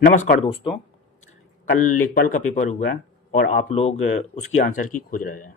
नमस्कार दोस्तों। कल लेखपाल का पेपर हुआ है और आप लोग उसकी आंसर की खोज रहे हैं।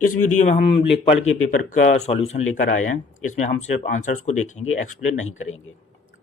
इस वीडियो में हम लेखपाल के पेपर का सॉल्यूशन लेकर आए हैं। इसमें हम सिर्फ आंसर्स को देखेंगे, एक्सप्लेन नहीं करेंगे।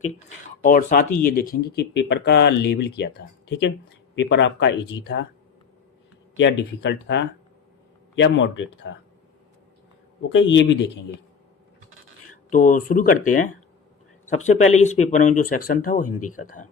ठीक। और साथ ही ये देखेंगे कि पेपर का लेवल क्या था। ठीक है, पेपर आपका इजी था या डिफ़िकल्ट था या मॉडरेट था। ओके, ये भी देखेंगे। तो शुरू करते हैं। सबसे पहले इस पेपर में जो सेक्शन था वो हिंदी का था।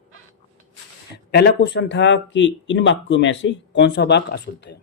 पहला क्वेश्चन था कि इन वाक्यों में से कौन सा वाक्य अशुद्ध है।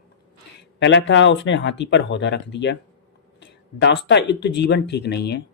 पहला था, उसने हाथी पर हौदा रख दिया। दास्ता युक्त जीवन ठीक नहीं है।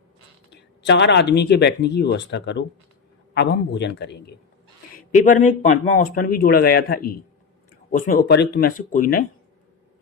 4 आदमी के बैठने की व्यवस्था करो। अब हम भोजन करेंगे। पेपर में एक 5वां ऑप्शन भी जोड़ा गया था, ई। उसमें उपर्युक्त में से कोई नहीं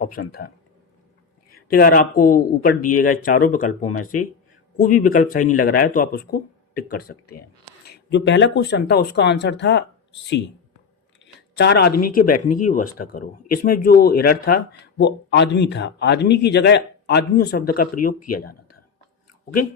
ऑप्शन था। ठीक है, अगर आपको ऊपर दिए गए चारों विकल्पों में से कोई भी विकल्प सही नहीं लग रहा है तो आप उसको टिक कर सकते हैं। जो पहला क्वेश्चन था उसका आंसर था सी, 4 आदमी के बैठने की व्यवस्था करो। इसमें जो एरर था वो आदमी था। आदमी की जगह आदमियों शब्द का प्रयोग किया जाना था। ओके।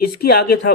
इसके आगे था,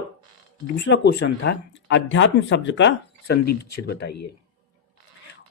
दूसरा क्वेश्चन था, अध्यात्म शब्द का संधि विच्छेद बताइए।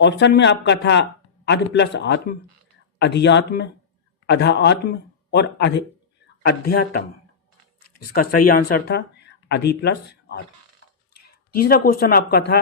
ऑप्शन में आपका था अध प्लस आत्म, अधियात्म, अधाआत्म और अध्यात्म। इसका सही आंसर था अधि प्लस आत्म। तीसरा क्वेश्चन आपका था,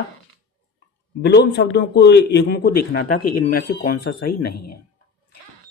विलोम शब्दों को युग्म को देखना था कि इनमें से कौन सा सही नहीं है।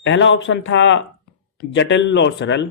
पहला ऑप्शन था जटिल और सरल,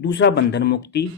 दूसरा बंधन मुक्ति,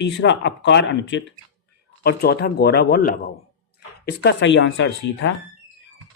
तीसरा अपकार अनुचित और चौथा गौरव और लाघव। इसका सही आंसर सी था,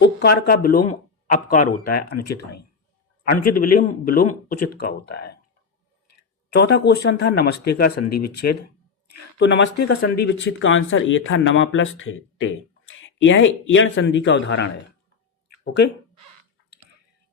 उपकार का विलोम अपकार होता है, अनुचित नहीं। अनुचित विलोम विलोम उचित का होता है। चौथा क्वेश्चन था नमस्ते का संधि विच्छेद। तो नमस्ते का संधि विच्छेद का आंसर ये था, नमा प्लस ते। यह यण संधि का उदाहरण है। ओके।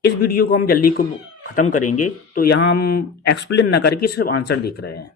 इस वीडियो को हम जल्दी को खत्म करेंगे, तो यहाँ हम एक्सप्लेन ना करके सिर्फ आंसर देख रहे हैं।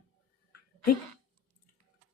ठीक,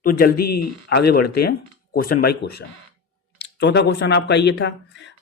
तो जल्दी आगे बढ़ते हैं क्वेश्चन बाय क्वेश्चन। चौथा क्वेश्चन आपका ये था।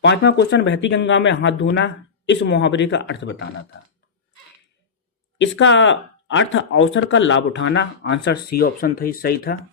पांचवा क्वेश्चन, बहती गंगा में हाथ धोना, इस मुहावरे का अर्थ बताना था। इसका अर्थ अवसर का लाभ उठाना। आंसर सी ऑप्शन था, सही था।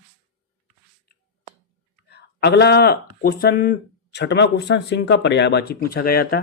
अगला क्वेश्चन, छठवां क्वेश्चन, सिंह का पर्यायवाची पूछा गया था।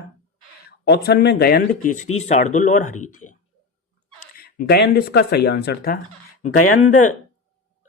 ऑप्शन में गयंद, केसरी, शार्दुल और हरि थे। गयंद इसका सही आंसर था। गयंद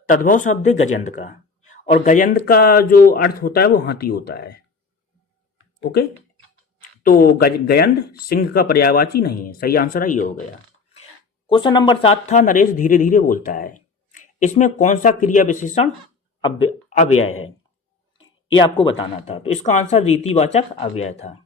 तद्भव शब्द है गजेंद्र का, और गजेंद्र का जो अर्थ होता है वो हाथी होता है। ओके, तो गयंद सिंह का पर्यायवाची नहीं है। सही आंसर ये हो गया। क्वेश्चन नंबर 7 था, नरेश धीरे धीरे बोलता है। इसमें कौन सा क्रिया विशेषण अव्यय है, ये आपको बताना था। तो इसका आंसर रीतिवाचक अव्यय था।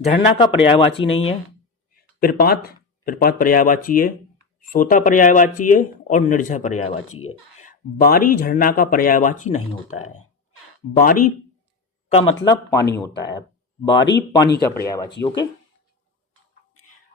झरना का पर्यायवाची नहीं है। प्रपात, प्रपात पर्यायवाची है। सोता पर्यायवाची है और निर्झर पर्यायवाची है। बारी झरना का पर्यायवाची नहीं होता है। बारी का मतलब पानी होता है। बारी पानी का पर्यायवाची। ओके,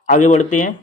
आगे बढ़ते हैं।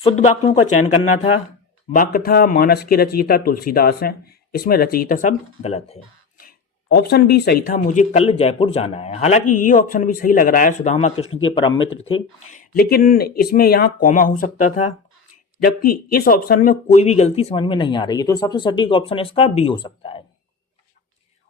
शुद्ध वाक्यों का चयन करना था। वाक्य था, मानस के रचयिता तुलसीदास हैं। इसमें रचयिता शब्द गलत है। ऑप्शन बी सही था, मुझे कल जयपुर जाना है। हालांकि ये ऑप्शन भी सही लग रहा है, सुदामा कृष्ण के परम मित्र थे, लेकिन इसमें यहाँ कॉमा हो सकता था, जबकि इस ऑप्शन में कोई भी गलती समझ में नहीं आ रही है। तो सबसे सटीक ऑप्शन इसका बी हो सकता है।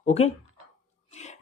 ओके।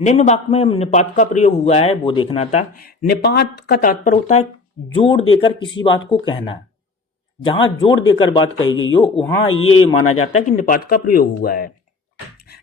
निम्न वाक्य में निपात का प्रयोग हुआ है, वो देखना था। निपात का तात्पर्य होता है जोड़ देकर किसी बात को कहना। जहां जोड़ देकर बात कही गई हो वहां ये माना जाता है कि निपात का प्रयोग हुआ है।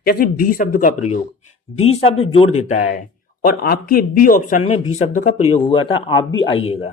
जैसे भी शब्द का प्रयोग, भी शब्द जोड़ देता है, और आपके बी ऑप्शन में भी शब्द का प्रयोग हुआ था, आप भी आइएगा।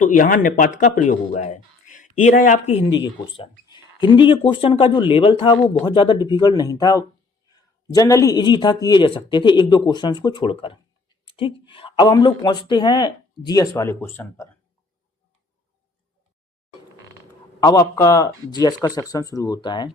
तो यहां निपात का प्रयोग हुआ है। ये रहे आपके हिंदी के क्वेश्चन। हिंदी के क्वेश्चन का जो लेवल था वो बहुत ज्यादा डिफिकल्ट नहीं था, जनरली इजी था, किए जा सकते थे एक दो क्वेश्चंस को छोड़कर। ठीक, अब हम लोग पहुंचते हैं जीएस वाले क्वेश्चन पर। अब आपका जीएस का सेक्शन शुरू होता है,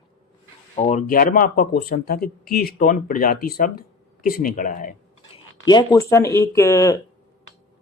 और 11वां आपका क्वेश्चन था कि कीस्टोन प्रजाति शब्द किसने गढ़ा है। यह क्वेश्चन एक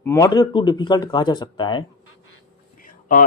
मॉडरेट टू डिफिकल्ट कहा जा सकता है।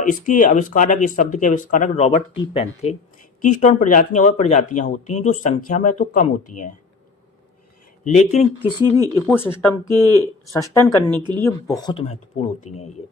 इसके आविष्कारक, इस शब्द के आविष्कारक रॉबर्ट टी पेन थे। कीस्टोन प्रजातियां वह प्रजातियां होती हैं जो संख्या में तो कम होती हैं, लेकिन किसी भी इकोसिस्टम के सस्टेन करने के लिए बहुत महत्वपूर्ण होती हैं ये।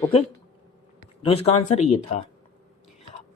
ओके, तो इसका आंसर ये था।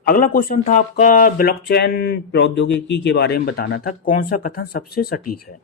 अगला क्वेश्चन था आपका, ब्लॉकचेन प्रौद्योगिकी के बारे में बताना था, कौन सा कथन सबसे सटीक है।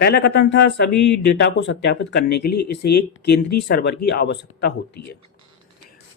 पहला कथन था, सभी डेटा को सत्यापित करने के लिए इसे एक केंद्रीय सर्वर की आवश्यकता होती है।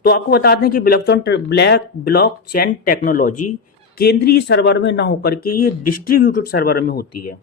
तो आपको बता दें कि ब्लॉकचेन टेक्नोलॉजी केंद्रीय सर्वर में ना होकर के ये डिस्ट्रीब्यूटेड सर्वर में होती है,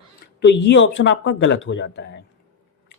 तो ये ऑप्शन आपका गलत हो जाता है।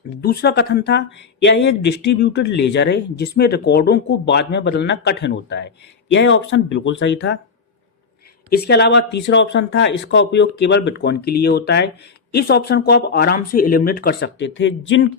दूसरा कथन था, यह एक डिस्ट्रीब्यूटेड लेजर है जिसमें रिकॉर्डों को बाद में बदलना कठिन होता है। यह ऑप्शन बिल्कुल सही था। इसके अलावा तीसरा ऑप्शन था, इसका उपयोग केवल बिटकॉइन के लिए होता है। इस ऑप्शन को आप आराम से एलिमिनेट कर सकते थे। जिन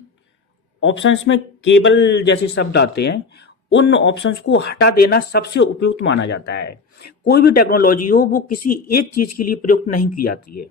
ऑप्शंस में केबल जैसे शब्द आते हैं उन ऑप्शंस को हटा देना सबसे उपयुक्त माना जाता है। कोई भी टेक्नोलॉजी हो वो किसी एक चीज के लिए प्रयुक्त नहीं की जाती है।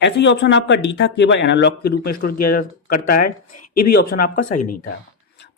ऐसे ही ऑप्शन आपका डी था, केवल एनालॉग के रूप में स्टोर किया करता है। ये भी ऑप्शन आपका सही नहीं था।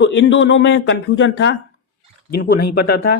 तो इन दोनों में कंफ्यूजन था जिनको नहीं पता था,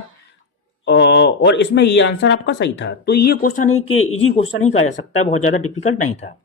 और इसमें ये आंसर आपका सही था। तो ये क्वेश्चन एक इजी क्वेश्चन ही कहा जा सकता है, बहुत ज़्यादा डिफिकल्ट नहीं था।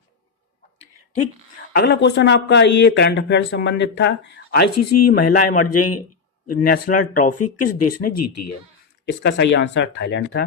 ठीक, अगला क्वेश्चन आपका ये करंट अफेयर से संबंधित था। आईसीसी महिला इमर्जिंग नेशनल ट्रॉफी किस देश ने जीती है। इसका सही आंसर थाईलैंड था।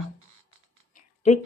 ठीक,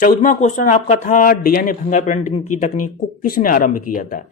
14वां क्वेश्चन आपका था, डीएनए फिंगरप्रिंटिंग की तकनीक को किसने आरंभ किया था।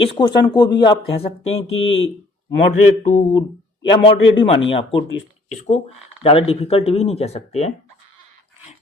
इस क्वेश्चन को भी आप कह सकते हैं कि मॉडरेट टू या मॉडरेट ही मानिए आपको, इसको ज़्यादा डिफिकल्ट भी नहीं कह सकते हैं।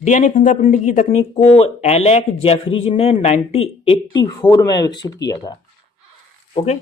डीएनए फिंगरप्रिंटिंग की तकनीक को एलेक जेफरीज ने 1984 में विकसित किया था। ओके,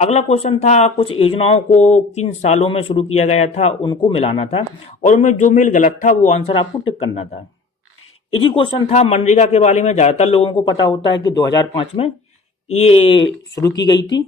अगला क्वेश्चन था, कुछ योजनाओं को किन सालों में शुरू किया गया था उनको मिलाना था, और उनमें जो मेल गलत था वो आंसर आपको टिक करना था। इजी क्वेश्चन था, मनरेगा के बारे में ज़्यादातर लोगों को पता होता है कि 2005 में ये शुरू की गई थी।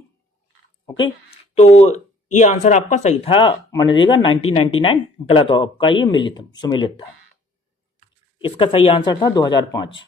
ओके, तो ये आंसर आपका सही था, मनरेगा 1999 गलत हो आपका, ये मिलित सुमेलित था। इसका सही आंसर था 2005।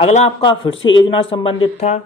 अगला आपका फिर से योजना संबंधित था,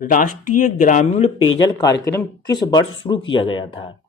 राष्ट्रीय ग्रामीण पेयजल कार्यक्रम किस वर्ष शुरू किया गया था।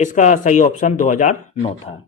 इसका सही ऑप्शन 2009 था।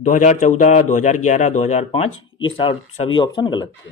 2014, 2011, 2005 ये सभी ऑप्शन गलत थे।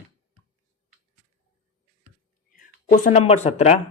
क्वेश्चन नंबर 17,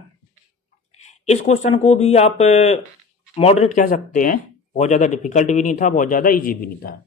इस क्वेश्चन को भी आप मॉडरेट कह सकते हैं, बहुत ज़्यादा डिफिकल्ट भी नहीं था, बहुत ज़्यादा इजी भी नहीं था।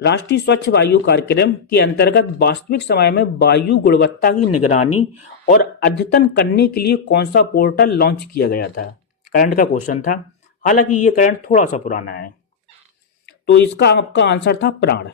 राष्ट्रीय स्वच्छ वायु कार्यक्रम के अंतर्गत वास्तविक समय में वायु गुणवत्ता की निगरानी और अद्यतन करने के लिए कौन सा पोर्टल लॉन्च किया गया था। करंट का क्वेश्चन था, हालांकि ये करंट थोड़ा सा पुराना है। तो इसका आपका आंसर था प्राण।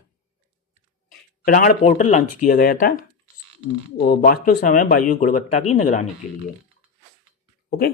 प्राण पोर्टल लॉन्च किया गया था वास्तविक समय वायु गुणवत्ता की निगरानी के लिए। ओके,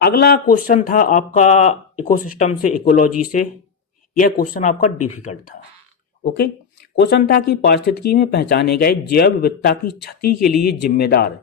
अगला क्वेश्चन था आपका इकोसिस्टम से, इकोलॉजी से। यह क्वेश्चन आपका डिफिकल्ट था। ओके, क्वेश्चन था कि पारिस्थितिकी में पहचाने गए जैव विविधता की क्षति के लिए जिम्मेदार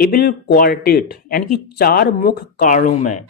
एबिल क्वार्टेट यानी कि 4 मुख्य कारणों में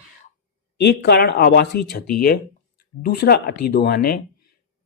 एक कारण आवासीय क्षति है, दूसरा अतिदोहन है,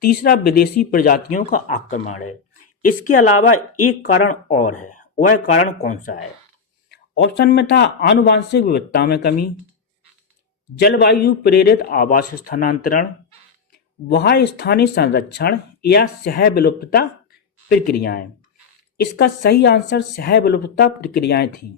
तीसरा विदेशी प्रजातियों का आक्रमण है। इसके अलावा एक कारण और है, वह कारण कौन सा है। ऑप्शन में था आनुवांशिक विविधता में कमी, जलवायु प्रेरित आवास स्थानांतरण, वहां स्थानीय संरक्षण, या सह विलुप्तता प्रक्रियाएं। इसका सही आंसर सह विलुप्तता प्रक्रियाएं थी।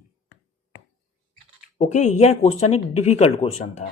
ओके, यह क्वेश्चन एक डिफिकल्ट क्वेश्चन था।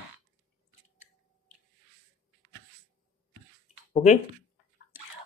ओके,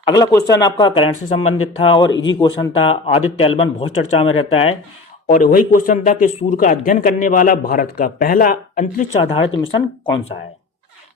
अगला क्वेश्चन आपका करंट से संबंधित था और इजी क्वेश्चन था। आदित्य एल1 बहुत चर्चा में रहता है, और वही क्वेश्चन था कि सूर्य का अध्ययन करने वाला भारत का पहला अंतरिक्ष आधारित मिशन कौन सा है।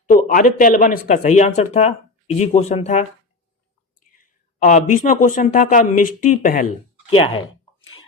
तो आदित्य एल1 इसका सही आंसर था, इजी क्वेश्चन था। 20वां क्वेश्चन था का मिस्टी पहल क्या है।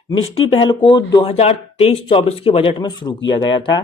मिस्टी पहल को 2023-24 के बजट में शुरू किया गया था।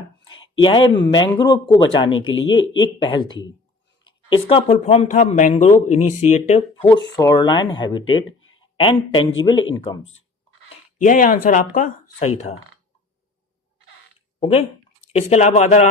यह मैंग्रोव को बचाने के लिए एक पहल थी। इसका फुल फॉर्म था mangrove initiative for shoreline habitat and tangible incomes. यह आंसर आपका सही था। ओके, इसके अलावा अदर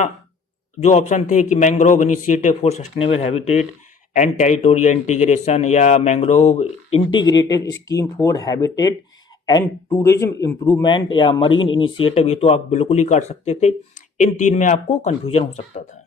जो ऑप्शन थे कि mangrove initiative for sustainable habitat and territorial integration, या mangrove integrated scheme for habitat and tourism improvement, या मरीन इनिशिएटिव, ये तो आप बिल्कुल ही काट सकते थे। इन 3 में आपको कंफ्यूजन हो सकता था।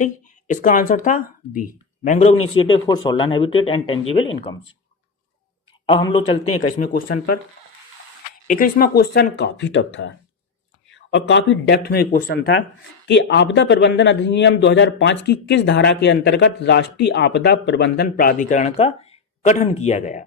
ठीक, इसका आंसर था B, mangrove initiative for shoreline habitat and tangible incomes. अब हम लोग चलते हैं 21वें क्वेश्चन पर। 21वां क्वेश्चन काफी टफ था और काफी डेप्थ में क्वेश्चन था कि आपदा प्रबंधन अधिनियम 2005 की किस धारा के अंतर्गत राष्ट्रीय आपदा प्रबंधन प्राधिकरण का गठन किया गया।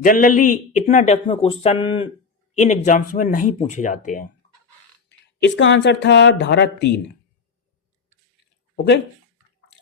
जनरली इतना डेप्थ में क्वेश्चन इन एग्जाम्स में नहीं पूछे जाते हैं। इसका आंसर था धारा 3। ओके।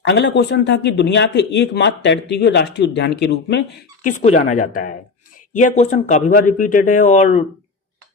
अगला क्वेश्चन था कि दुनिया के एकमात्र तैरते हुए राष्ट्रीय उद्यान के रूप में किसको जाना जाता है। यह क्वेश्चन काफी बार रिपीटेड है और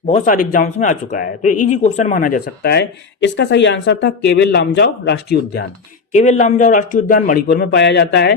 बहुत सारे एग्जाम्स में आ चुका है, तो इजी क्वेश्चन माना जा सकता है। इसका सही आंसर था केवल लामजाओ राष्ट्रीय उद्यान। केवल लामजाओ राष्ट्रीय उद्यान मणिपुर में पाया जाता है।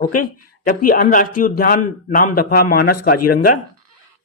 ओके। जबकि अन्य राष्ट्रीय उद्यान नामदफा, मानस, काजीरंगा,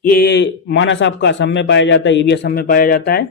ये मानस आपका असम में पाया जाता है, ये भी असम में पाया जाता है।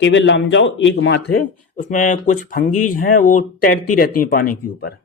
केवल लामजाओ एकमात्र है, उसमें कुछ फंगीज हैं वो तैरती रहती हैं पानी के ऊपर,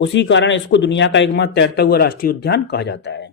उसी कारण इसको दुनिया का एकमात्र तैरता हुआ राष्ट्रीय उद्यान कहा जाता है।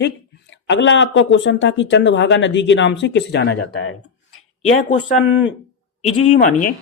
ठीक। अगला आपका क्वेश्चन था कि चंद्रभागा नदी के नाम से किसे जाना जाता है। यह क्वेश्चन इजी ही मानिए।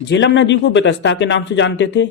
झेलम नदी को बेतस्ता के नाम से जानते थे।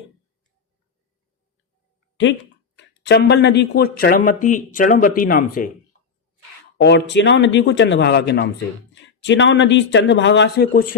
ठीक। चंबल नदी को चरणवती नाम से, और चिनाव नदी को चंद्रभागा के नाम से। चिनाव नदी चंद्रभागा से कुछ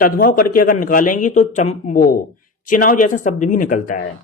तद्भव करके अगर निकालेंगे तो वो चिनाव जैसा शब्द भी निकलता है।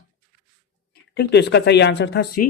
ठीक। तो इसका सही आंसर था सी।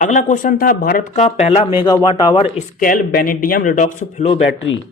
अगला क्वेश्चन था भारत का पहला megawatt hour scale vanadium redox flow battery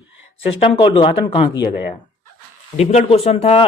system का उद्घाटन कहाँ किया गया। डिफिकल्ट क्वेश्चन था,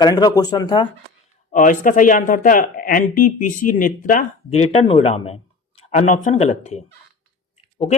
करंट का क्वेश्चन था, और इसका सही आंसर था एनटीपीसी नेत्रा, ग्रेटर नोएडा में। अन्य ऑप्शन गलत थे। ओके।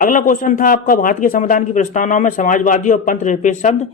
अगला क्वेश्चन था आपका भारत के संविधान की प्रस्तावना में समाजवादी और पंथ निरपेक्ष शब्द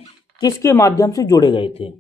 किसके माध्यम से जोड़े गए थे।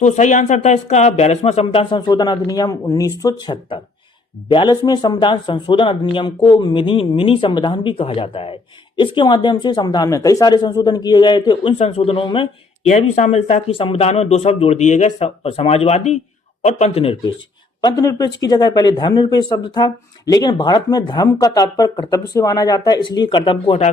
तो सही आंसर था इसका 42वां संविधान संशोधन अधिनियम 1976। 42वें संविधान संशोधन अधिनियम को मिनी संविधान भी कहा जाता है। इसके माध्यम से संविधान में कई सारे संशोधन किए गए थे। उन संशोधनों में यह भी शामिल था कि संविधान में 2 शब्द जोड़ दिए गए, समाजवादी और पंथ निरपेक्ष। पंथ निरपेक्ष की जगह पहले धर्मनिरपेक्ष शब्द था, लेकिन भारत में धर्म का तात्पर्य कर्तव्य से माना जाता है, इसलिए कर्तव्य को हटा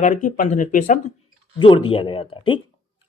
करके पंथ निरपेक्ष शब्द जोड़ दिया गया था। ठीक।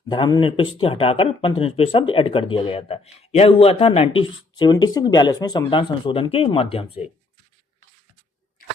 धर्मनिरपेक्ष से हटाकर पंथ निरपेक्ष शब्द ऐड कर दिया गया था। यह हुआ था 1976 42वें संविधान संशोधन के माध्यम से।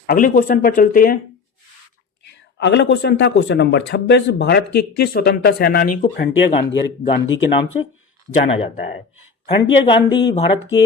अगले क्वेश्चन पर चलते हैं। अगला क्वेश्चन था क्वेश्चन नंबर 26। भारत के किस स्वतंत्रता सेनानी को फ्रंटियर गांधी के नाम से जाना जाता है। फ्रंटियर गांधी भारत के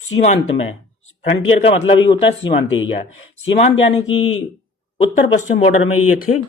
सीमांत में, फ्रंटियर का मतलब ही होता है सीमांत एरिया, सीमांत यानी कि उत्तर पश्चिम बॉर्डर में ये थे,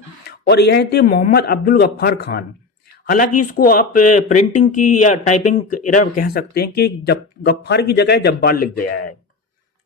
और यह थे मोहम्मद अब्दुल गफ्फार खान। हालांकि इसको आप प्रिंटिंग की या टाइपिंग एरर कह सकते हैं कि गफ्फार की जगह जब्बार लिख गया है।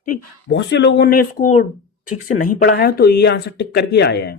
ठीक। बहुत से लोगों ने इसको ठीक से नहीं पढ़ा है, तो ये आंसर टिक करके आए हैं,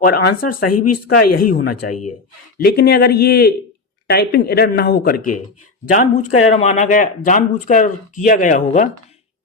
और आंसर सही भी इसका यही होना चाहिए। लेकिन अगर ये टाइपिंग एरर ना हो करके जानबूझकर एरर माना गया, जानबूझकर किया गया होगा,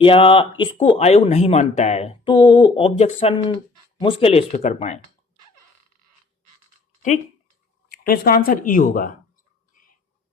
या इसको आयोग नहीं मानता है, तो ऑब्जेक्शन मुश्किल है इस पे कर पाए। ठीक। तो इसका आंसर ई होगा,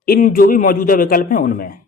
इन जो भी मौजूदा विकल्प हैं उनमें,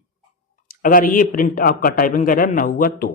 अगर ये प्रिंट आपका टाइपिंग एरर ना हुआ तो।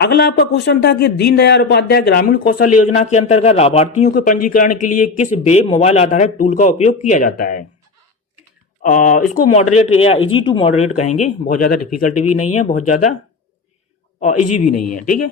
अगला आपका क्वेश्चन था कि दीनदयाल उपाध्याय ग्रामीण कौशल योजना के अंतर्गत लाभार्थियों के पंजीकरण के लिए किस वेब मोबाइल आधारित टूल का उपयोग किया जाता है। इसको मॉडरेट या इजी टू मॉडरेट कहेंगे, बहुत ज़्यादा डिफिकल्ट भी नहीं है, बहुत ज़्यादा इजी भी नहीं है। ठीक है।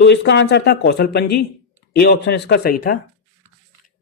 तो इसका आंसर था कौशल पंजी, ए ऑप्शन इसका सही था।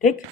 ठीक।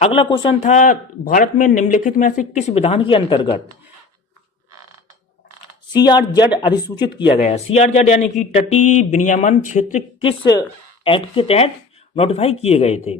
अगला क्वेश्चन था भारत में निम्नलिखित में से किस विधान के अंतर्गत CRZ अधिसूचित किया गया। CRZ यानी कि तटीय विनियमन क्षेत्र किस एक्ट के तहत नोटिफाई किए गए थे।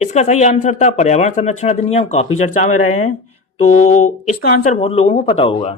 इसका सही आंसर था पर्यावरण संरक्षण अधिनियम, काफी चर्चा में रहे हैं, तो इसका आंसर बहुत लोगों को पता होगा।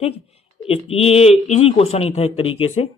ठीक। ये इजी क्वेश्चन ही था एक तरीके से।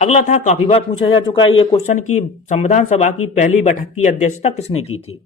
अगला था, काफी बार पूछा जा चुका है ये क्वेश्चन कि संविधान सभा की पहली बैठक की अध्यक्षता किसने की थी।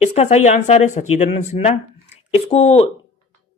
इसका सही आंसर है सच्चिदानंद सिन्हा। इसको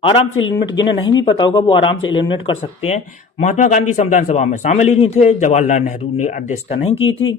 आराम से एलिमिनेट, जिन्हें नहीं भी पता होगा वो आराम से एलिमिनेट कर सकते हैं। महात्मा गांधी संविधान सभा में शामिल ही नहीं थे, जवाहरलाल नेहरू ने अध्यक्षता नहीं की थी,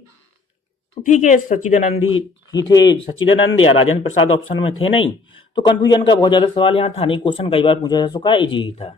तो ठीक है सच्चिदानंद ही थे। सच्चिदानंद या राजेंद्र प्रसाद ऑप्शन में थे नहीं, तो कंफ्यूजन का बहुत ज्यादा सवाल यहाँ था नहीं। क्वेश्चन कई बार पूछा जा चुका है, इजी ही था।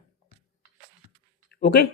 ओके।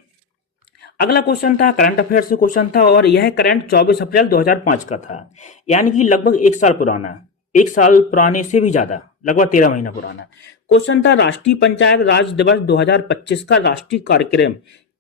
अगला क्वेश्चन था करंट अफेयर से क्वेश्चन था, और यह करंट 24 अप्रैल 2005 का था, यानी कि लगभग 1 साल पुराना, 1 साल पुराने से भी ज्यादा, लगभग 13 महीना पुराना। क्वेश्चन था राष्ट्रीय पंचायत राज दिवस 2025 का राष्ट्रीय कार्यक्रम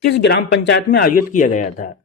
किस ग्राम पंचायत में आयोजित किया गया था?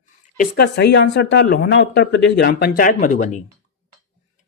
इसका सही आंसर था लोहना उत्तर प्रदेश ग्राम पंचायत मधुबनी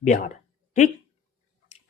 बिहार। ठीक,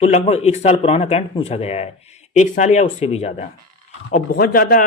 तो लगभग 1 साल पुराना करंट पूछा गया है, 1 साल या उससे भी ज्यादा, और बहुत ज्यादा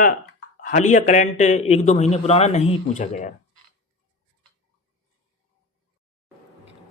हालिया करंट 1-2 महीने पुराना नहीं पूछा गया।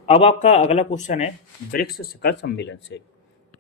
अब आपका अगला क्वेश्चन है ब्रिक्स शिखर सम्मेलन से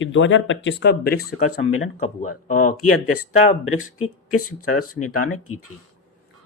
कि 2025 का ब्रिक्स शिखर सम्मेलन कब हुआ, की अध्यक्षता ब्रिक्स की किस सदस्य नेता ने की थी?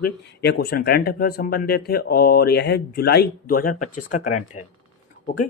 ओके, यह क्वेश्चन करंट अफेयर संबंधित है और यह है जुलाई 2025 का करंट है। ओके,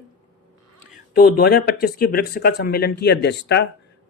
तो 2025 के ब्रिक्स शिखर सम्मेलन की अध्यक्षता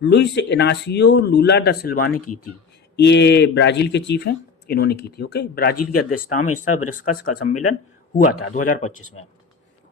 लुइस इनासियो लूला दा सिल्वा ने की थी। ये ब्राजील के चीफ हैं, इन्होंने की थी। ओके, ब्राजील की अध्यक्षता में इस साल ब्रिक्स का शिखर सम्मेलन हुआ था 2025 में।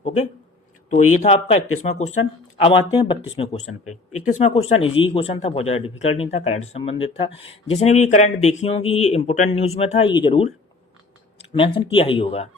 ओके, तो ये था आपका 31वां क्वेश्चन। अब आते हैं 32वें क्वेश्चन पे। 31वां क्वेश्चन इजी क्वेश्चन था, बहुत ज़्यादा डिफिकल्ट नहीं था, करंट से संबंधित था। जिसने भी करंट देखी होगी, ये इंपोर्टेंट न्यूज़ में था, ये जरूर मेंशन किया ही होगा।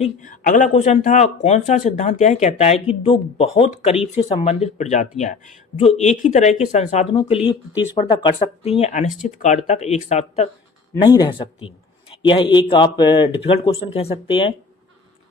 ठीक, अगला क्वेश्चन था कौन सा सिद्धांत यह कहता है कि दो बहुत करीब से संबंधित प्रजातियां जो एक ही तरह के संसाधनों के लिए प्रतिस्पर्धा कर सकती हैं अनिश्चित काल तक एक साथ तक नहीं रह सकती। यह एक आप डिफिकल्ट क्वेश्चन कह सकते हैं।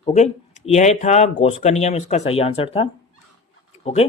ओके, यह था गॉस का नियम, इसका सही आंसर था। ओके,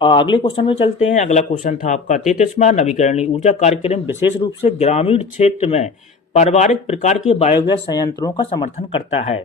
अगले क्वेश्चन में चलते हैं। अगला क्वेश्चन था आपका 33वां नवीकरणीय ऊर्जा कार्यक्रम विशेष रूप से ग्रामीण क्षेत्र में पारिवारिक प्रकार के बायोगैस संयंत्रों का समर्थन करता है।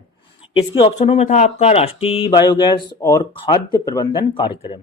इसके ऑप्शनों में था आपका राष्ट्रीय बायोगैस और खाद्य प्रबंधन कार्यक्रम।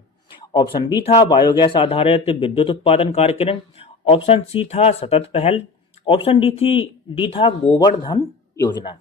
ऑप्शन बी था बायोगैस आधारित विद्युत उत्पादन कार्यक्रम। ऑप्शन सी था सतत पहल। ऑप्शन डी था गोवर्धन योजना।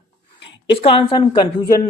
इसका आंसर कंफ्यूजन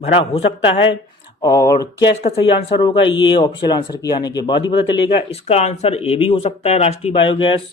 भरा हो सकता है, और क्या इसका सही आंसर होगा ये ऑफिशियल आंसर के आने के बाद ही पता चलेगा। इसका आंसर ए भी हो सकता है, राष्ट्रीय बायोगैस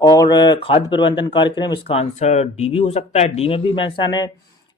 और खाद्य प्रबंधन कार्यक्रम। इसका आंसर डी भी हो सकता है। डी में भी मेंशन है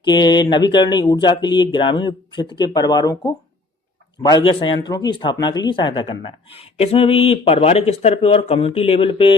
कि नवीकरणीय ऊर्जा के लिए ग्रामीण क्षेत्र के परिवारों को बायोगैस संयंत्रों की स्थापना के लिए सहायता करना है। इसमें भी पारिवारिक स्तर पे और कम्युनिटी लेवल पे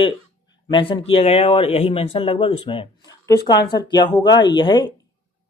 मेंशन किया गया है, और यही मेंशन लगभग इसमें है। तो इसका आंसर क्या होगा, यह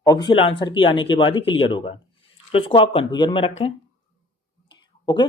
ऑफिशियल आंसर की आने के बाद ही क्लियर होगा, तो इसको आप कंफ्यूजन में रखें। ओके,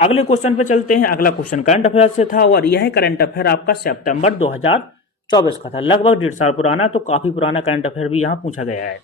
अगले क्वेश्चन पे चलते हैं। अगला क्वेश्चन करंट अफेयर से था, और यह करंट अफेयर आपका सितंबर 2024 का था, लगभग 1.5 साल पुराना, तो काफी पुराना करंट अफेयर भी यहाँ पूछा गया है।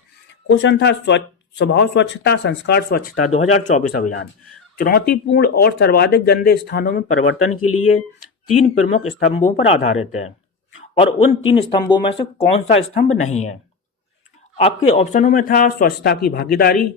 क्वेश्चन था स्वभाव स्वच्छता संस्कार स्वच्छता 2024 अभियान चुनौतीपूर्ण और सर्वाधिक गंदे स्थानों में परिवर्तन के लिए 3 प्रमुख स्तंभों पर आधारित है, और उन 3 स्तंभों में से कौन सा स्तंभ नहीं है? आपके ऑप्शनों में था स्वच्छता की भागीदारी,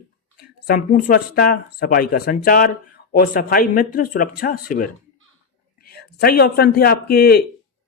संपूर्ण स्वच्छता, सफाई का संचार और सफाई मित्र सुरक्षा शिविर। सही ऑप्शन थे आपके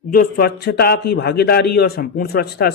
जो स्वच्छता की भागीदारी और संपूर्ण स्वच्छता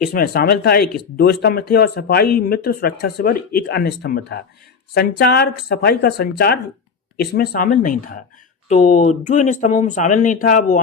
इसमें शामिल था, एक 2 स्तंभ थे, और सफाई मित्र सुरक्षा शिविर एक अन्य स्तंभ था। संचार, सफाई का संचार इसमें शामिल नहीं था, तो जो इन स्तंभों में शामिल नहीं था वो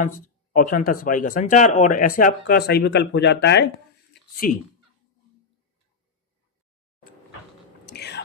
ऑप्शन था सफाई का संचार, और ऐसे आपका सही विकल्प हो जाता है सी।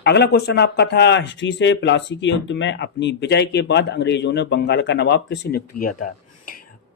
अगला क्वेश्चन आपका था हिस्ट्री से। प्लासी के युद्ध में अपनी विजय के बाद अंग्रेजों ने बंगाल का नवाब किसे नियुक्त किया था?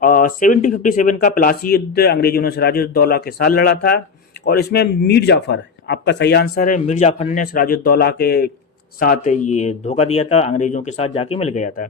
1757 का प्लासी युद्ध अंग्रेजों ने सिराजुद्दौला के साथ लड़ा था, और इसमें मीर जाफर आपका सही आंसर है। मीर जाफर ने सिराजुद्दौला के साथ ये धोखा दिया था, अंग्रेजों के साथ जाके मिल गया था।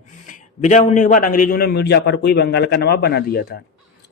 विजय होने के बाद अंग्रेजों ने मीर जाफर को ही बंगाल का नवाब बना दिया था।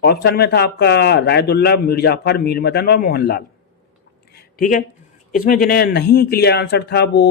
ऑप्शन में था आपका रायदुल्ला, मीर जाफर, मीर मदन और मोहनलाल। ठीक है, इसमें जिन्हें नहीं क्लियर आंसर था वो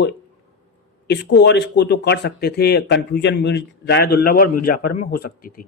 इसको और इसको तो कर सकते थे, कंफ्यूजन मीर रायदुल्ला और मीर जाफर में हो सकती थी,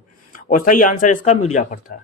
और सही आंसर इसका मीर जाफर था।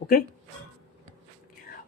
ओके,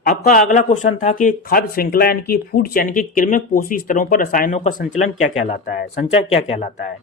आपका अगला क्वेश्चन था कि खाद्य श्रृंखला यानी कि फूड चेन के कृमिक पोषी स्तरों पर रसायनों का संचलन क्या कहलाता है, संचय क्या कहलाता है?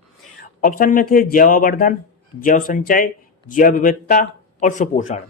ऑप्शन में थे जैवावर्धन, जैव संचय, जैव विविधता और सुपोषण।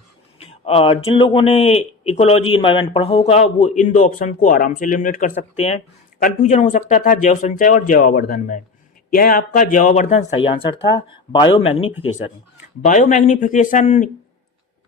जिन लोगों ने इकोलॉजी इन्वायरमेंट पढ़ा होगा वो इन 2 ऑप्शन को आराम से एलिमिनेट कर सकते हैं। कंफ्यूजन हो सकता था जैव संचय और जैवावर्धन में। यह आपका जैवावर्धन सही आंसर था। बायोमैग्निफिकेशन, बायोमैग्निफिकेशन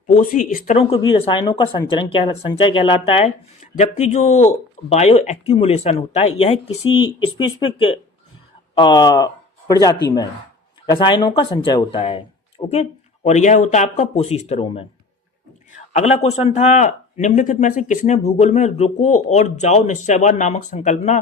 पोषी स्तरों के भी रसायनों का संचय कहलाता है, जबकि जो बायो एक्यूमुलेशन होता है यह किसी स्पेसिफिक प्रजाति में रसायनों का संचय होता है। ओके, और यह होता है आपका पोषी स्तरों में। अगला क्वेश्चन था निम्नलिखित में से किसने भूगोल में रुको और जाओ निश्चयवाद नामक संकल्पना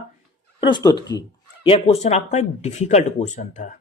प्रस्तुत की? यह क्वेश्चन आपका एक डिफिकल्ट क्वेश्चन था।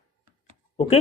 ओके,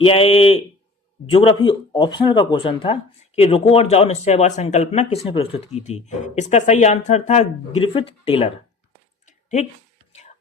यह ज्योग्राफी ऑप्शनल का क्वेश्चन था कि रुको और जाओ निश्चयवाद संकल्पना किसने प्रस्तुत की थी। इसका सही आंसर था ग्रिफिथ टेलर। ठीक।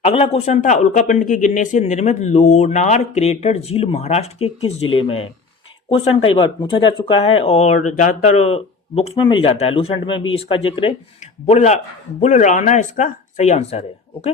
अगला क्वेश्चन था उल्कापिंड के गिरने से निर्मित लोनार क्रेटर झील महाराष्ट्र के किस जिले में है। क्वेश्चन कई बार पूछा जा चुका है और ज्यादातर बुक्स में मिल जाता है, लूसेंट में भी इसका जिक्र है। बुलढाना इसका सही आंसर है। ओके।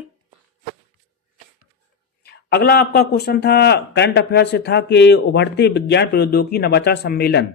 अगला आपका क्वेश्चन था करंट अफेयर से था कि उभरते विज्ञान प्रौद्योगिकी नवाचार सम्मेलन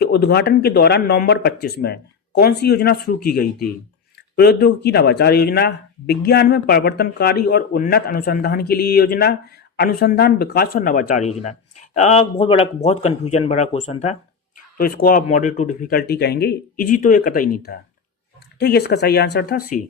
के उद्घाटन के दौरान नवंबर 25 में कौन सी योजना शुरू की गई थी। प्रौद्योगिकी नवाचार योजना, विज्ञान में परिवर्तनकारी और उन्नत अनुसंधान के लिए योजना, अनुसंधान विकास और नवाचार योजना। बहुत कंफ्यूजन भरा क्वेश्चन था, तो इसको आप मॉडरेट टू डिफिकल्टी कहेंगे। इजी तो ये कतई नहीं था। ठीक है, इसका सही आंसर था सी।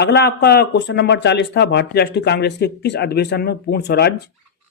अगला आपका क्वेश्चन नंबर 40 था भारतीय राष्ट्रीय कांग्रेस के किस अधिवेशन में पूर्ण स्वराज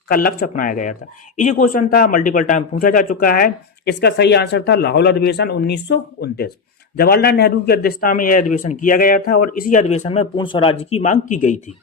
का लक्ष्य अपनाया गया था। ये क्वेश्चन था, मल्टीपल टाइम पूछा जा चुका है। इसका सही आंसर था लाहौल अधिवेशन 1929। जवाहरलाल नेहरू की अध्यक्षता में यह अधिवेशन किया गया था और इसी अधिवेशन में पूर्ण स्वराज की मांग की गई थी।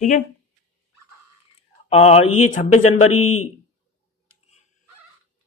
ठीक है। और ये 26 जनवरी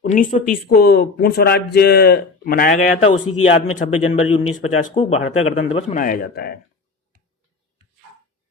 1930 को पूर्ण स्वराज मनाया गया था। उसी की याद में 26 जनवरी 1950 को भारतीय गणतंत्र दिवस मनाया जाता है।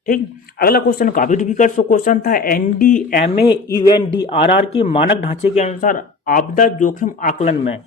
ठीक। अगला क्वेश्चन काफी डिफिकल्ट क्वेश्चन था, एनडीएमए यूएनडीआरआर के मानक ढांचे के अनुसार आपदा जोखिम आकलन में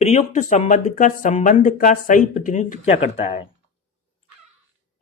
प्रयुक्त संबंध का सही प्रतिनिधित्व क्या करता है।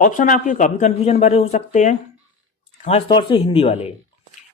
ऑप्शन आपके काफी कंफ्यूजन भरे हो सकते हैं, खासतौर से हिंदी वाले।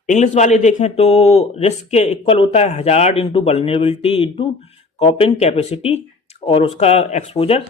इंग्लिश वाले देखें तो रिस्क के इक्वल होता है hazard into vulnerability into कॉपिंग capacity, और उसका एक्सपोजर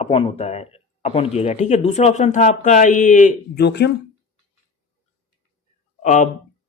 अपॉन होता है, अपॉन किया गया। ठीक है। दूसरा ऑप्शन था आपका ये जोखिम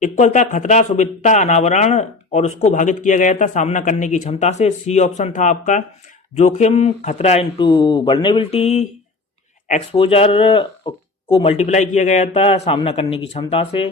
इक्वल था खतरा सुविधता अनावरण और उसको भागित किया गया था सामना करने की क्षमता से। सी ऑप्शन था आपका जोखिम खतरा इंटू वल्नरेबिलिटी, एक्सपोजर को मल्टीप्लाई किया गया था सामना करने की क्षमता से,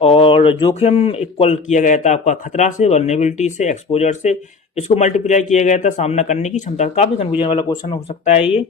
और जोखिम इक्वल किया गया था आपका खतरा से, वल्नरेबिलिटी से, एक्सपोजर से, इसको मल्टीप्लाई किया गया था सामना करने की क्षमता। काफी कंफ्यूजन वाला क्वेश्चन हो सकता है ये,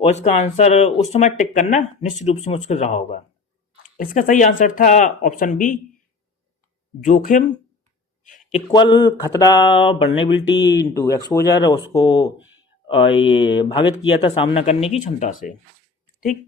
और इसका आंसर उस समय टिक करना निश्चित रूप से मुश्किल रहा होगा। इसका सही आंसर था ऑप्शन बी, जोखिम इक्वल खतरा वल्नरेबिलिटी इंटू एक्सपोजर, उसको ये भागित किया था सामना करने की क्षमता से। ठीक।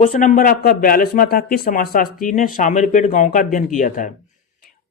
क्वेश्चन नंबर आपका 42वां था, किस समाजशास्त्री ने शामिरपेट गांव का अध्ययन किया था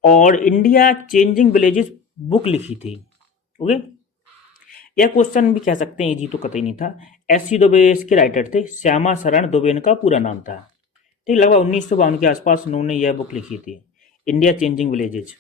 और इंडिया चेंजिंग विलेजेस बुक लिखी थी। ओके। यह क्वेश्चन भी कह सकते हैं इजी तो कतई नहीं था। एस.सी. दुबे इसके राइटर थे, श्यामा शरण दुबे इनका पूरा नाम था। ठीक। लगभग 1952 के आसपास उन्होंने यह बुक लिखी थी, India changing villages.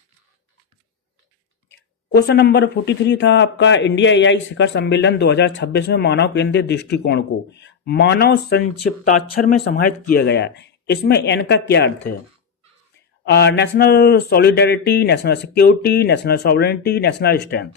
Question number 43 था आपका, इंडिया एआई शिखर सम्मेलन 2026 में मानव केंद्रित दृष्टिकोण को मानव संक्षिप्ताक्षर में समाहित किया गया। इसमें एन का क्या अर्थ है। National solidarity, national security, national sovereignty, national strength.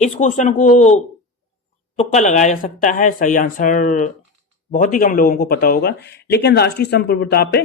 इस क्वेश्चन को तुक्का लगाया जा सकता है। सही आंसर बहुत ही कम लोगों को पता होगा, लेकिन राष्ट्रीय संप्रभुता पे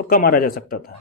तुक्का मारा जा सकता था।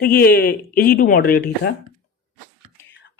ठीक। ये इजी टू मॉडरेट ही था।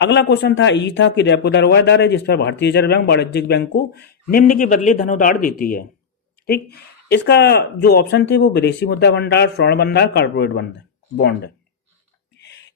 अगला क्वेश्चन था, इजी था कि रेपो दर वह दर है जिस पर भारतीय रिजर्व बैंक वाणिज्यिक बैंक को निम्न के बदले धन उधार देती है। ठीक। इसका जो ऑप्शन थे वो विदेशी मुद्रा भंडार, स्वर्ण भंडार, कॉर्पोरेट बॉन्ड।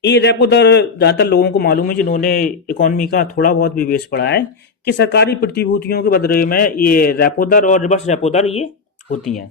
ये रेपो दर ज्यादातर लोगों को मालूम है जिन्होंने इकोनॉमी का थोड़ा बहुत भी बेस पढ़ा है, कि सरकारी प्रतिभूतियों के बदले में ये रेपो दर और रिवर्स रेपो दर ये होती हैं,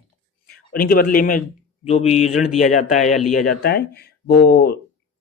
और इनके बदले में जो भी ऋण दिया जाता है या लिया जाता है वो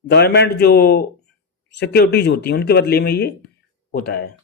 गवर्नमेंट जो सिक्योरिटीज होती हैं उनके बदले में ये होता है।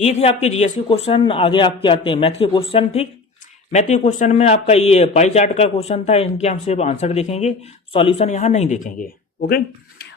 ये थे आपके जीएस के क्वेश्चन। आगे आपके आते हैं मैथ के क्वेश्चन। ठीक। मैथ के क्वेश्चन में आपका ये पाई चार्ट का क्वेश्चन था, इनके हम सिर्फ आंसर देखेंगे, सॉल्यूशन यहाँ नहीं देखेंगे। ओके।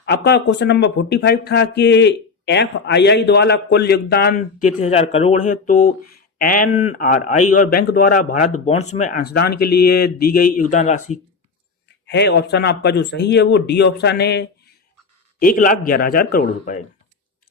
आपका क्वेश्चन नंबर 45 था कि एफआईआई द्वारा कुल योगदान 33,000 करोड़ है, तो एनआरआई और बैंक द्वारा भारत बॉन्ड्स में अंशदान के लिए दी गई योगदान राशि है। ऑप्शन आपका जो सही है वो डी ऑप्शन है, 1,11,000 करोड़ रुपए।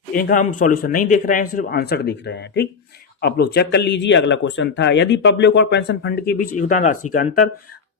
इनका हम सॉल्यूशन नहीं देख रहे हैं, सिर्फ आंसर देख रहे हैं। ठीक। आप लोग चेक कर लीजिए। अगला क्वेश्चन था, यदि पब्लिक और पेंशन फंड के बीच योगदान राशि का अंतर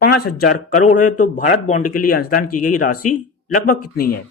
5,000 करोड़ है तो भारत बॉन्ड के लिए अंशदान की गई राशि लगभग कितनी है।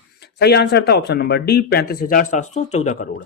सही आंसर था ऑप्शन नंबर डी, 35,714 करोड़।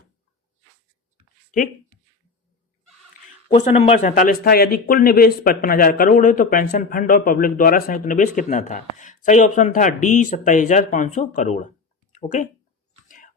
ठीक। क्वेश्चन नंबर 47 था, यदि कुल निवेश 55,000 करोड़ है तो पेंशन फंड और पब्लिक द्वारा संयुक्त निवेश कितना था? सही ऑप्शन था D 27,500 crore. Okay.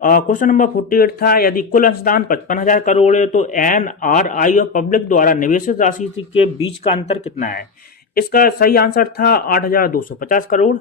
Question number 48 था, यदि कुल अंशदान 55,000 करोड़ है तो एनआरआई और पब्लिक द्वारा निवेशित राशि के बीच का अंतर कितना है? इसका सही आंसर था 8,250 करोड़।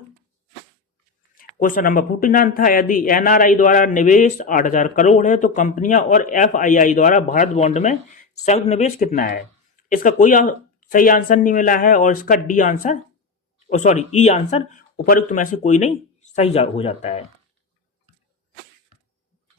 क्वेश्चन नंबर 49 था, यदि एनआरआई द्वारा निवेश 8,000 करोड़ है तो कंपनियां और एफआईआई द्वारा भारत बॉन्ड में संयुक्त निवेश कितना है? इसका कोई सही आंसर नहीं मिला है और इसका डी आंसर ई आंसर उपरोक्त में से कोई नहीं सही हो जाता है।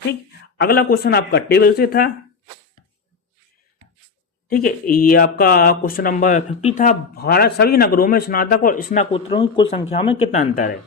ठीक, अगला क्वेश्चन आपका टेबल से था। ठीक है, ये आपका क्वेश्चन नंबर 50 था, भारत सभी नगरों में स्नातक और स्नातकोत्तरों की कुल संख्या में कितना अंतर है?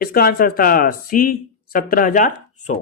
इसका आंसर था सी 17,100।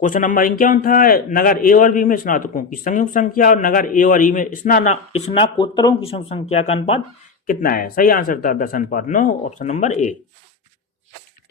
क्वेश्चन नंबर 51 था, नगर ए और बी में स्नातकों की संयुक्त संख्या और नगर ए और ई में स्नातकोत्तरों की संख्या का अनुपात कितना है? सही आंसर था 10:9, ऑप्शन नंबर ए।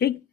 ठीक,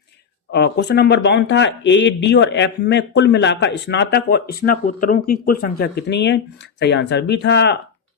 क्वेश्चन नंबर 52 था, ए डी और एफ में कुल मिलाकर स्नातक और स्नातकोत्तरों की कुल संख्या कितनी है? सही आंसर बी था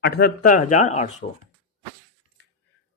78,800।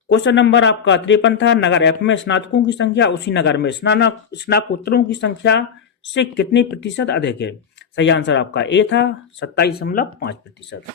क्वेश्चन नंबर आपका 53 था, नगर एफ में स्नातकों की संख्या उसी नगर में स्नातकोत्तरों की संख्या से कितने प्रतिशत अधिक है? सही आंसर आपका ए था 27.5%।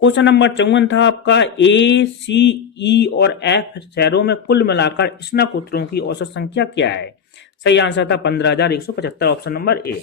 क्वेश्चन नंबर 54 था आपका, ए सी ई और एफ शहरों में कुल मिलाकर स्नातकोत्तरों की औसत संख्या क्या है? सही आंसर था 15,175, ऑप्शन नंबर ए।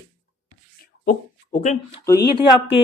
ओके, तो ये थे आपके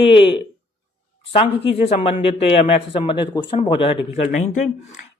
सांख्यिकी से संबंधित या मैथ से संबंधित क्वेश्चन, बहुत ज़्यादा डिफिकल्ट नहीं थे,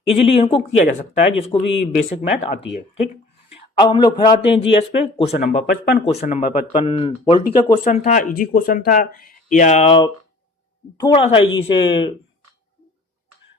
इजीली इनको किया जा सकता है जिसको भी बेसिक मैथ आती है। ठीक, अब हम लोग फिर आते हैं जीएस पे। Question number 55, question number 55 polity का क्वेश्चन था, इजी क्वेश्चन था या थोड़ा सा इजी से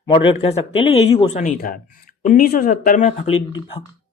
मॉडरेट कह सकते हैं, लेकिन इजी क्वेश्चन ही था। 1970 में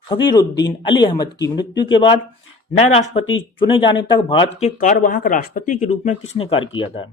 फकीरुद्दीन अली अहमद की मृत्यु के बाद नए राष्ट्रपति चुने जाने तक भारत के कार्यवाहक राष्ट्रपति के रूप में किसने कार्य किया था?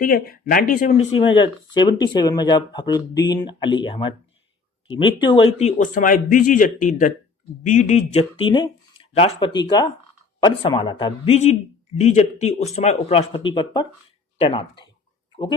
ठीक है, 1977 में जब फखरुद्दीन अली अहमद की मृत्यु हुई थी, उस समय बी डी जत्ती ने राष्ट्रपति का पद संभाला था। डी जत्ती उस समय उपराष्ट्रपति पद पर तैनात थे। ओके,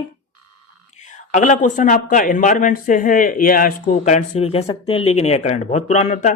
अगला क्वेश्चन आपका एनवायरमेंट से है, या इसको करंट से भी कह सकते हैं, लेकिन यह करंट बहुत पुराना था।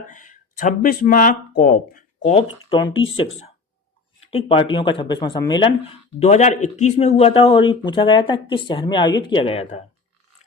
26वां कॉप 26, ठीक, पार्टियों का 26वां सम्मेलन 2021 में हुआ था और ये पूछा गया था किस शहर में आयोजित किया गया था।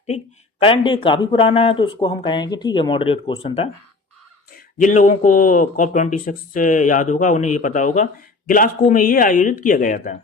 ठीक, करंट डे काफी पुराना है तो इसको हम कहेंगे ठीक है मॉडरेट क्वेश्चन था। जिन लोगों को कॉप 26 से याद होगा उन्हें ये पता होगा, ग्लासगो में ये आयोजित किया गया था।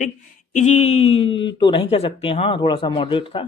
ठीक, इजी तो नहीं कह सकते, हाँ थोड़ा सा मॉडरेट था।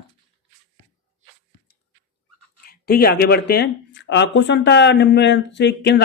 ठीक है, आगे बढ़ते हैं। क्वेश्चन था, निम्न में से किन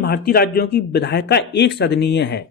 भारतीय राज्यों की विधायिका एक सदनीय है?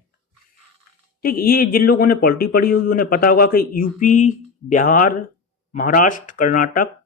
ठीक, ये जिन लोगों ने पॉलिटी पढ़ी होगी उन्हें पता होगा कि यूपी, बिहार, महाराष्ट्र, कर्नाटक,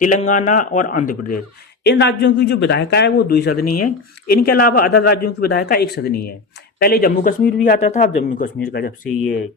तेलंगाना और आंध्र प्रदेश, इन राज्यों की जो विधायिका है वो द्विसदनीय है। इनके अलावा अदर राज्यों की विधायिका एक सदनीय है। पहले जम्मू कश्मीर भी आता था, अब जम्मू कश्मीर का जब से ये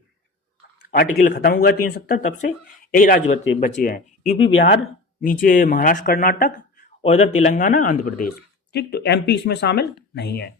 आर्टिकल खत्म हुआ 370 तब से यही राज्य बचे हैं, यूपी, बिहार, नीचे महाराष्ट्र, कर्नाटक और इधर तेलंगाना, आंध्र प्रदेश। ठीक, तो एमपी इसमें शामिल नहीं है।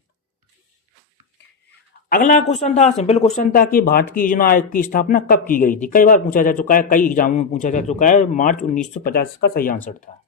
अगला क्वेश्चन था, सिंपल क्वेश्चन था कि भारत की योजना आयोग की स्थापना कब की गई थी? कई बार पूछा जा चुका है, कई एग्जामों में पूछा जा चुका है। मार्च 1950 का सही आंसर था।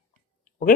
ओके,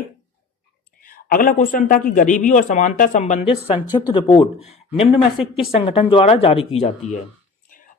अगला क्वेश्चन था कि गरीबी और समानता संबंधित संक्षिप्त रिपोर्ट निम्न में से किस संगठन द्वारा जारी की जाती है?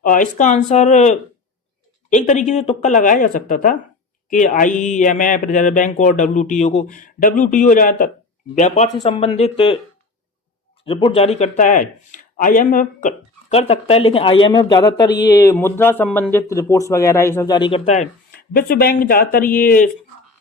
इसका आंसर एक तरीके से तुक्का लगाया जा सकता था कि IMF, रिजर्व बैंक और WTO को। WTO ज्यादातर व्यापार से संबंधित रिपोर्ट जारी करता है, IMF कर सकता है, लेकिन IMF ज्यादातर ये मुद्रा संबंधित रिपोर्ट्स वगैरह ये सब जारी करता है। विश्व बैंक ज्यादातर ये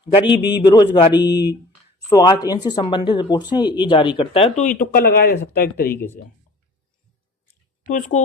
गरीबी, बेरोजगारी, स्वास्थ्य, इनसे संबंधित रिपोर्ट्स हैं ये जारी करता है, तो ये तुक्का लगाया जा सकता है एक तरीके से। तो इसको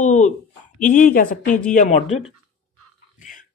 इजी कह सकते हैं, जी या मॉडरेट।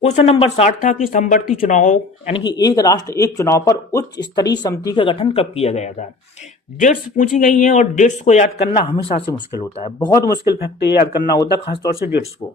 क्वेश्चन नंबर 60 था कि समवर्ती चुनाव यानी कि एक राष्ट्र एक चुनाव पर उच्च स्तरीय समिति का गठन कब किया गया था? डेट्स पूछी गई हैं और डेट्स को याद करना हमेशा से मुश्किल होता है, बहुत मुश्किल फैक्ट याद करना होता है, खासतौर से डेट्स को।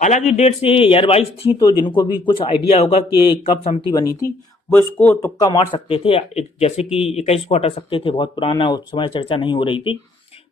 हालांकि डेट्स ये ईयर वाइज थी, तो जिनको भी कुछ आइडिया होगा कि कब समिति बनी थी वो इसको तुक्का मार सकते थे। जैसे कि 21 को हटा सकते थे, बहुत पुराना उस समय चर्चा नहीं हो रही थी,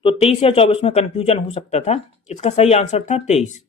तो 23 या 24 में कंफ्यूजन हो सकता था। इसका सही आंसर था 23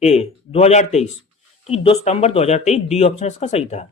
2023। ठीक, 2 सितंबर 2023, डी ऑप्शन इसका सही था।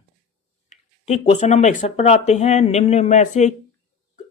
ठीक, क्वेश्चन नंबर 61 पर आते हैं। निम्न में से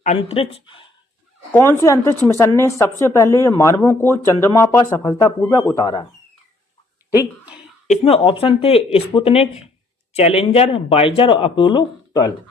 अंतरिक्ष कौन से अंतरिक्ष मिशन ने सबसे पहले मानवों को चंद्रमा पर सफलतापूर्वक उतारा? ठीक, इसमें ऑप्शन थे स्पुतनिक, चैलेंजर, वाइजर और अपोलो 12।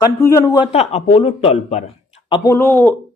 कंफ्यूजन हुआ था अपोलो 12 पर। अपोलो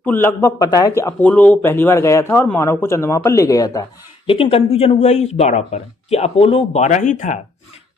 तो लगभग पता है कि अपोलो पहली बार गया था और मानव को चंद्रमा पर ले गया था, लेकिन कंफ्यूजन हुआ इस 12 पर कि अपोलो 12 ही था।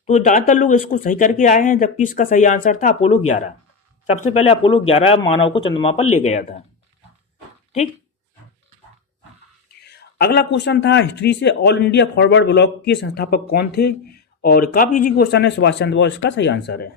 तो ज़्यादातर लोग इसको सही करके आए हैं, जबकि इसका सही आंसर था अपोलो 11। सबसे पहले अपोलो 11 मानव को चंद्रमा पर ले गया था। ठीक, अगला क्वेश्चन था हिस्ट्री से, ऑल इंडिया फॉरवर्ड ब्लॉक के संस्थापक कौन थे? और काफी इजी क्वेश्चन है, सुभाष चंद्र बोस इसका सही आंसर है।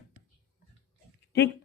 ठीक,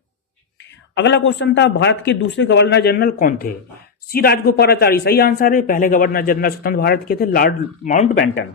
अगला क्वेश्चन था भारत के दूसरे गवर्नर जनरल कौन थे? सी राजगोपालाचारी सही आंसर है। पहले गवर्नर जनरल स्वतंत्र भारत के थे लॉर्ड माउंटबेटन।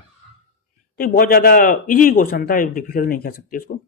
ठीक, बहुत ज्यादा इजी क्वेश्चन था, डिफिकल्ट नहीं कह सकते इसको।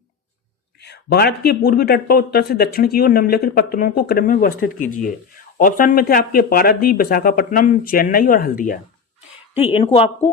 भारत के पूर्वी तट पर उत्तर से दक्षिण की ओर निम्नलिखित पत्तनों को क्रम में व्यवस्थित कीजिए। ऑप्शन में थे आपके पारादीप, विशाखापट्टनम, चेन्नई और हल्दिया। ठीक, इनको आपको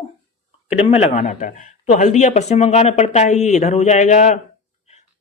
क्रम में लगाना था। तो हल्दिया पश्चिम बंगाल में पड़ता है, ये इधर हो जाएगा।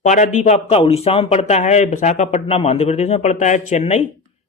पारादीप आपका उड़ीसा में पड़ता है, विशाखापट्टनम आंध्र प्रदेश में पड़ता है, चेन्नई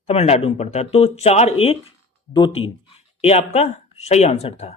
तमिलनाडु में पड़ता है। तो 4, 1, 2, 3 ये आपका सही आंसर था।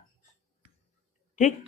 ठीक,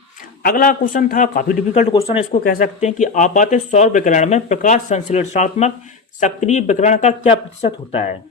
अगला क्वेश्चन था काफी डिफिकल्ट क्वेश्चन है, इसको कह सकते हैं कि आपात सौर विकिरण में प्रकाश संश्लेषणात्मक सक्रिय विकिरण का क्या प्रतिशत होता है?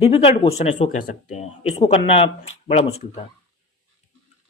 डिफिकल्ट क्वेश्चन इसको कह सकते हैं, इसको करना बड़ा मुश्किल था।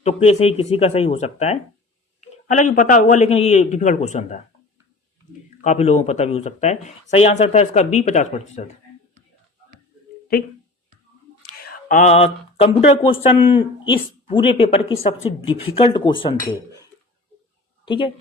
तो कैसे ही किसी का सही हो सकता है, हालांकि पता होगा, लेकिन ये डिफिकल्ट क्वेश्चन था, काफी लोगों को पता भी हो सकता है। सही आंसर था इसका बी, 50%। ठीक, कंप्यूटर क्वेश्चन इस पूरे पेपर की सबसे डिफिकल्ट क्वेश्चन थे। ठीक है,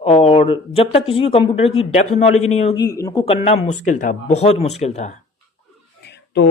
और जब तक किसी को कंप्यूटर की डेप्थ नॉलेज नहीं होगी, इनको करना मुश्किल था, बहुत मुश्किल था। तो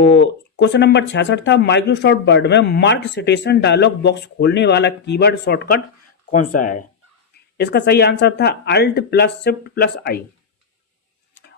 क्वेश्चन नंबर 66 था, माइक्रोसॉफ्ट वर्ड में मार्क सिटेशन डायलॉग बॉक्स खोलने वाला कीवर्ड शॉर्टकट कौन सा है? इसका सही आंसर था अल्ट प्लस शिफ्ट प्लस आई।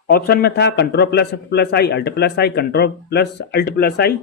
ऑप्शन में था कंट्रोल प्लस शिफ्ट प्लस आई, अल्ट प्लस आई, कंट्रोल प्लस अल्ट प्लस आई,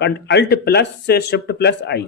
अल्ट प्लस शिफ्ट प्लस आई।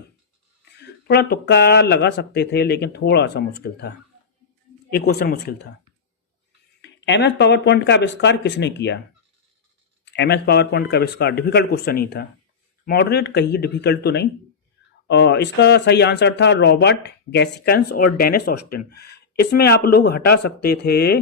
थोड़ा तुक्का लगा सकते थे, लेकिन थोड़ा सा मुश्किल था, ये क्वेश्चन मुश्किल था। एमएस पावर पॉइंट का आविष्कार किसने किया? एमएस पावर पॉइंट का आविष्कार डिफिकल्ट क्वेश्चन ही था, मॉडरेट कहिए, डिफिकल्ट तो नहीं। इसका सही आंसर था रॉबर्ट गैसिकन्स और डेनिस ऑस्टिन। इसमें आप लोग हटा सकते थे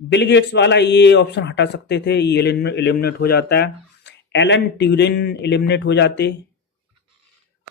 बिल गेट्स वाला, ये ऑप्शन हटा सकते थे, ये एलिमिनेट हो जाता है। एलन ट्यूरिंग एलिमिनेट हो जाते,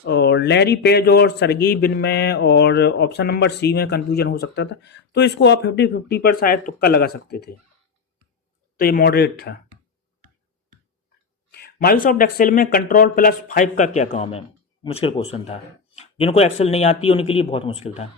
और लैरी पेज और सरगी बिन में, और ऑप्शन नंबर सी में कंफ्यूजन हो सकता था। तो इसको आप 50-50 पर शायद तुक्का लगा सकते थे, तो ये मॉडरेट था। माइक्रोसॉफ्ट एक्सेल में कंट्रोल प्लस 5 का क्या काम है? मुश्किल क्वेश्चन था, जिनको एक्सेल नहीं आती उनके लिए बहुत मुश्किल था।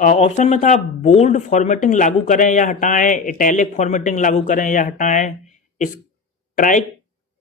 ऑप्शन में था बोल्ड फॉर्मेटिंग लागू करें या हटाएं, इटैलिक फॉर्मेटिंग लागू करें या हटाएं, स्ट्राइक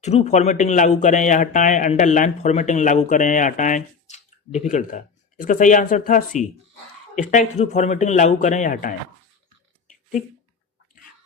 थ्रू फॉर्मेटिंग लागू करें या हटाएं, अंडरलाइन फॉर्मेटिंग लागू करें या हटाएं। डिफिकल्ट था, इसका सही आंसर था सी, स्ट्राइक थ्रू फॉर्मेटिंग लागू करें या हटाएं। ठीक,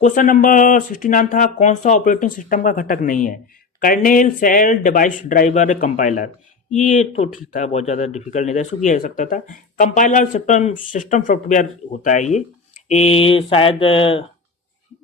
क्वेश्चन नंबर 69 था, कौन सा ऑपरेटिंग सिस्टम का घटक नहीं है? Kernel, cell, device driver, compiler. ये तो ठीक था, बहुत ज़्यादा डिफिकल्ट नहीं था, इसको किया जा सकता था। कंपाइलर सिस्टम सॉफ्टवेयर होता है ये शायद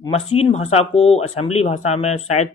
मशीन भाषा को असेंबली भाषा में शायद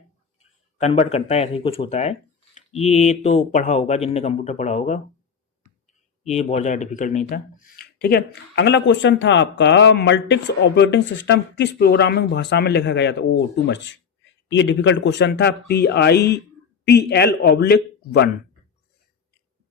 कन्वर्ट करता है, ऐसा ही कुछ होता है। ये तो पढ़ा होगा जिनने कंप्यूटर पढ़ा होगा, ये बहुत ज़्यादा डिफिकल्ट नहीं था। ठीक है, अगला क्वेश्चन था आपका, मल्टिक्स ऑपरेटिंग सिस्टम किस प्रोग्रामिंग भाषा में लिखा गया था? ओ टू मच, ये डिफिकल्ट क्वेश्चन था। PIPL/1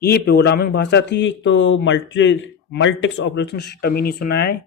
ये प्रोग्रामिंग भाषा थी। तो मल्टिक्स ऑपरेटिंग सिस्टम ही नहीं सुना है,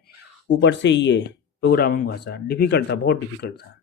ऊपर से ये प्रोग्रामिंग भाषा, डिफिकल्ट था, बहुत डिफिकल्ट था।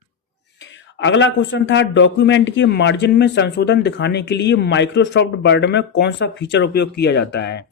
अगला क्वेश्चन था, डॉक्यूमेंट के मार्जिन में संशोधन दिखाने के लिए माइक्रोसॉफ्ट वर्ड में कौन सा फीचर उपयोग किया जाता है?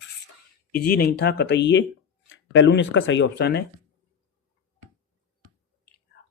इजी नहीं था कतई ये, बैलून इसका सही ऑप्शन है।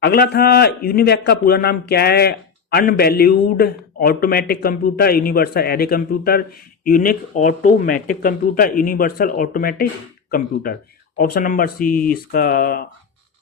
अगला था, यूनिवैक का पूरा नाम क्या है? Unvalued automatic computer, universal array computer, unique automatic computer, universal automatic computer. Option number C इसका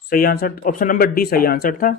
सही आंसर, ऑप्शन नंबर डी सही आंसर था।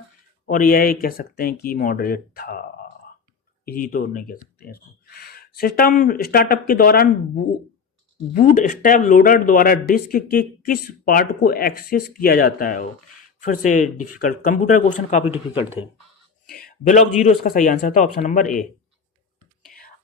और यह कह सकते हैं कि मॉडरेट था, इसी तो नहीं कह सकते हैं इसको। सिस्टम स्टार्टअप के दौरान बूट स्ट्रैप लोडर द्वारा डिस्क के किस पार्ट को एक्सेस किया जाता है? वो फिर से डिफिकल्ट, कंप्यूटर क्वेश्चन काफी डिफिकल्ट थे। ब्लॉक जीरो इसका सही आंसर था, ऑप्शन नंबर ए।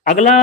अगला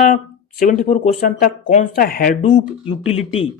74 क्वेश्चन था, कौन सा हैडूप यूटिलिटी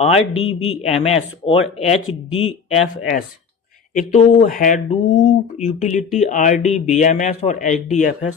RDBMS और HDFS, एक तो हैडूप यूटिलिटी RDBMS और HDFS,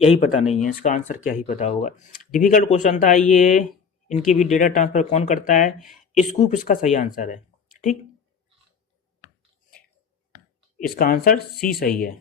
यही पता नहीं है, इसका आंसर क्या ही पता होगा। डिफिकल्ट क्वेश्चन था ये। इनकी भी डेटा ट्रांसफर कौन करता है? स्कूप इसका सही आंसर है। ठीक, इसका आंसर सी सही है।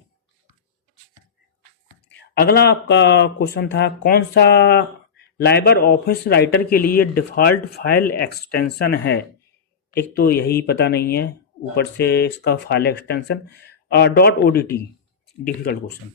अगला आपका क्वेश्चन था, कौन सा लाइबर ऑफिस राइटर के लिए डिफ़ॉल्ट फाइल एक्सटेंशन है? एक तो यही पता नहीं है, ऊपर से इसका file extension .odt। Difficult question.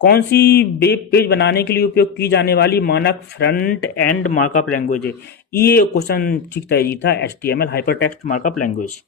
कौन सी वेब पेज बनाने के लिए उपयोग की जाने वाली मानक फ्रंट एंड मार्कअप लैंग्वेज है? ये क्वेश्चन ठीक था, HTML हाइपरटेक्स्ट मार्कअप लैंग्वेज।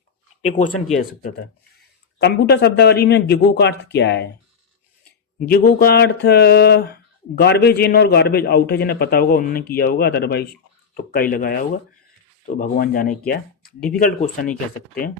एक क्वेश्चन किया जा सकता था। कंप्यूटर शब्दावली में गिगो का अर्थ क्या है? गिगो का अर्थ गार्बेज इन और गार्बेज आउट है, जिन्हें पता होगा उन्होंने किया होगा, अदरवाइज तुक्का ही लगाया होगा, तो भगवान जाने क्या। डिफिकल्ट क्वेश्चन ही कह सकते हैं।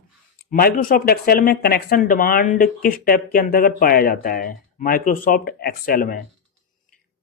माइक्रोसॉफ्ट एक्सेल में कनेक्शन डिमांड किस टैब के अंतर्गत पाया जाता है? माइक्रोसॉफ्ट एक्सेल में,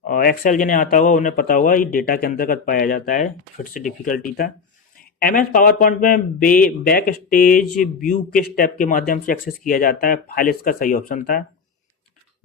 और एक्सेल जिन्हें आता होगा उन्हें पता होगा, ये डेटा के अंतर्गत पाया जाता है। फिर से डिफिकल्टी था। MS पावर पॉइंट में बैक स्टेज व्यू किस टैब के माध्यम से एक्सेस किया जाता है? फाइल इसका सही ऑप्शन था।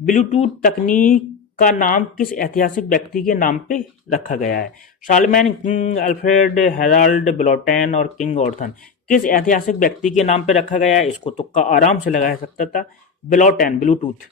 ब्लूटूथ तकनीक का नाम किस ऐतिहासिक व्यक्ति के नाम पे रखा गया है? शार्लमैन, किंग अल्फ्रेड, हेराल्ड ब्लॉटेन और किंग ऑर्थन, किस ऐतिहासिक व्यक्ति के नाम पे रखा गया है? इसको तुक्का आराम से लगाया सकता था, ब्लॉटेन, ब्लूटूथ,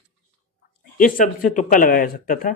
इस शब्द से तुक्का लगाया सकता था,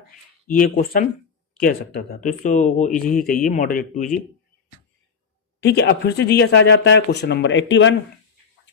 ये क्वेश्चन कह सकता था, तो इसको इजी ही कहिए, मॉडरेट टू इजी। ठीक है, अब फिर से जीएस आ जाता है। क्वेश्चन नंबर 81,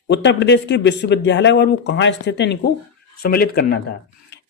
उत्तर प्रदेश के विश्वविद्यालय और वो कहाँ स्थित है, इनको सम्मिलित करना था।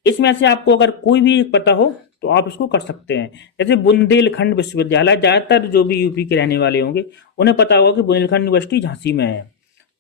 इसमें से आपको अगर कोई भी एक पता हो तो आप इसको कर सकते हैं। जैसे बुंदेलखंड विश्वविद्यालय, ज़्यादातर जो भी यूपी के रहने वाले होंगे उन्हें पता होगा कि बुंदेलखंड यूनिवर्सिटी झांसी में है,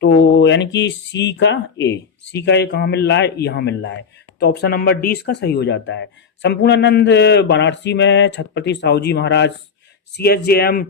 तो यानी कि सी का ए कहाँ मिल रहा है? यहाँ मिल रहा है, तो ऑप्शन नंबर डी इसका सही हो जाता है। संपूर्णानंद वाराणसी में है, छत्रपति साहू जी महाराज CSJM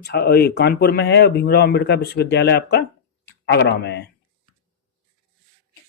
कानपुर में है, और भीमराव अम्बेडकर विश्वविद्यालय आपका आगरा में है।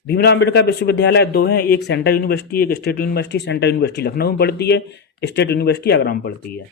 भीमराव अम्बेडकर विश्वविद्यालय दो हैं, एक सेंट्रल यूनिवर्सिटी, एक state university. Central university Lucknow में पढ़ती है, स्टेट यूनिवर्सिटी आगरा में पढ़ती है।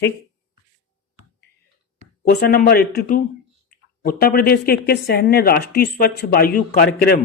ठीक, क्वेश्चन नंबर 82, उत्तर प्रदेश के किस शहर ने राष्ट्रीय स्वच्छ वायु कार्यक्रम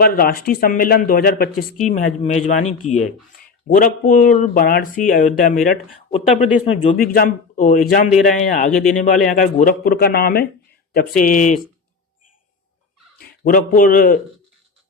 पर राष्ट्रीय सम्मेलन 2025 की मेजबानी की है? गोरखपुर, वाराणसी, अयोध्या, मेरठ। उत्तर प्रदेश में जो भी एग्जाम दे रहे हैं या आगे देने वाले हैं, अगर गोरखपुर का नाम है, जब से गोरखपुर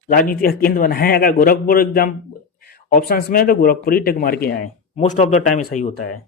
राजनीति का केंद्र बना है, अगर गोरखपुर एग्जाम ऑप्शंस में है तो गोरखपुर ही टिक मार के आए, मोस्ट ऑफ द टाइम सही होता है।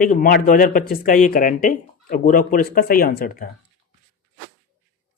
ठीक है, मार्च 2025 का ये करंट है, और गोरखपुर इसका सही आंसर था।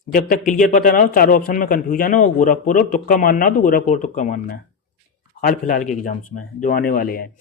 जब तक क्लियर पता ना हो, चारों ऑप्शन में कंफ्यूजन हो, गोरखपुर और तुक्का मानना हो तो गोरखपुर तुक्का मानना है, हाल फिलहाल के एग्जाम्स में जो आने वाले हैं।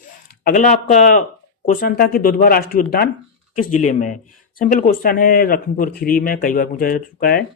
अगला आपका क्वेश्चन था कि दुधवा राष्ट्रीय उद्यान किस जिले में है? सिंपल क्वेश्चन है, लखीमपुर खीरी में, कई बार पूछा जा चुका है,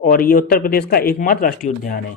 और ये उत्तर प्रदेश का एकमात्र राष्ट्रीय उद्यान है।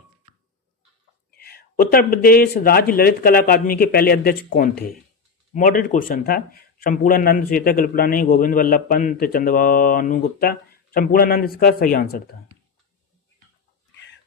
उत्तर प्रदेश राज्य ललित कला अकादमी के पहले अध्यक्ष कौन थे? मॉडरेट क्वेश्चन था। संपूर्णानंद, श्वेता कृपलानी, गोविंद वल्लभ पंत, चंद्रभानु गुप्ता। संपूर्णानंद इसका सही आंसर था।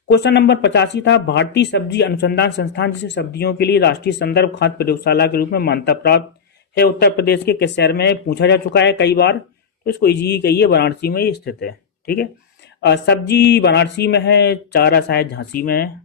क्वेश्चन नंबर 85 था, भारतीय सब्जी अनुसंधान संस्थान जिसे सब्जियों के लिए राष्ट्रीय संदर्भ खाद्य प्रयोगशाला के रूप में मान्यता प्राप्त है, उत्तर प्रदेश के किस शहर में? पूछा जा चुका है कई बार, तो इसको इजी कहिए, वाराणसी में ये स्थित है। ठीक है, सब्जी वाराणसी में है, चारा शायद झांसी में है।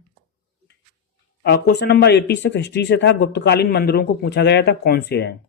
क्वेश्चन नंबर 86 हिस्ट्री से था, गुप्तकालीन मंदिरों को पूछा गया था कौन से हैं?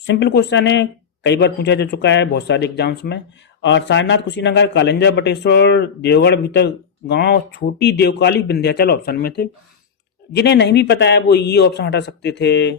सिंपल क्वेश्चन है, कई बार पूछा जा चुका है बहुत सारे एग्जाम्स में। और सारनाथ, कुशीनगर, कालिंजा, बटेश्वर, देवगढ़, भीतर गांव, छोटी देवकाली, विंध्याचल ऑप्शन में थे। जिन्हें नहीं भी पता है वो ये ऑप्शन हटा सकते थे।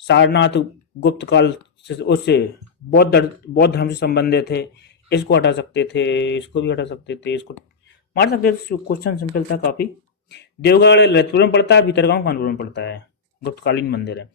सारनाथ गुप्त काल से, उससे बौद्ध धर्म से संबंधित थे, इसको हटा सकते थे, इसको भी हटा सकते थे, इसको मार सकते थे। क्वेश्चन सिंपल था काफी। देवगढ़ ललितपुर में पड़ता है, भीतरगांव कानपुर में पड़ता है, गुप्तकालीन मंदिर है।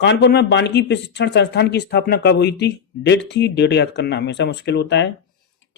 कानपुर में वानिकी प्रशिक्षण संस्थान की स्थापना कब हुई थी? डेट याद करना हमेशा मुश्किल होता है।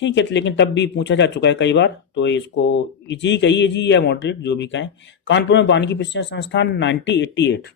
ठीक है, लेकिन तब भी पूछा जा चुका है कई बार, तो इसको इजी कहिए जी या मॉडरेट, जो भी कहें। कानपुर में वानिकी प्रशिक्षण संस्थान 1988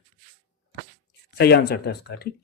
सही आंसर था इसका। ठीक,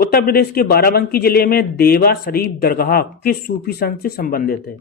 उत्तर प्रदेश के बाराबंकी जिले में देवा शरीफ दरगाह किस सूफी संत से संबंधित है?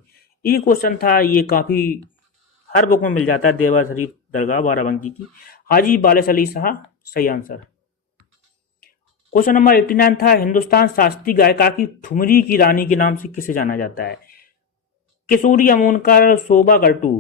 ये क्वेश्चन था, ये काफी हर बुक में मिल जाता है। देवा शरीफ दरगाह बाराबंकी की हाजी बालेस अली शाह सही आंसर। क्वेश्चन नंबर 89 था, हिंदुस्तान शास्त्रीय गायिका की ठुमरी की रानी के नाम से किसे जाना जाता है? किशोरी अमोनकर, शोभा गर्टू,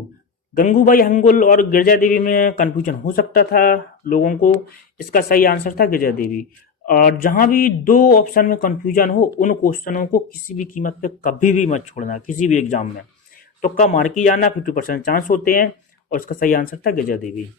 गंगूबाई हंगुल और गिरजा देवी में कंफ्यूजन हो सकता था लोगों को। इसका सही आंसर था गिरजा देवी। और जहां भी दो ऑप्शन में कंफ्यूजन हो उन क्वेश्चनों को किसी भी कीमत पे कभी भी मत छोड़ना किसी भी एग्जाम में। तुक्का मार के जाना, 50% चांस होते हैं। और इसका सही आंसर था गिरजा देवी।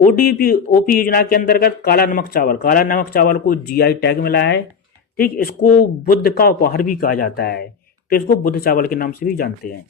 ओडीपी ओपी योजना के अंतर्गत काला नमक चावल को जीआई टैग मिला है। ठीक, इसको बुद्ध का उपहार भी कहा जाता है, तो इसको बुद्ध चावल के नाम से भी जानते हैं।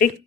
ठीक,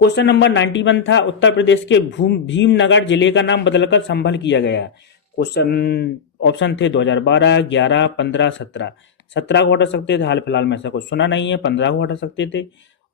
क्वेश्चन नंबर 91 था, उत्तर प्रदेश के भीमनगर जिले का नाम बदलकर संभल किया गया। क्वेश्चन ऑप्शन थे 2012, 11, 15, 17। 17 को हटा सकते थे, हाल फिलहाल में ऐसा कुछ सुना नहीं है। 15 को हटा सकते थे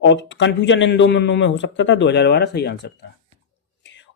और कंफ्यूजन इन दोनों में हो सकता था। 2012 सही आंसर था।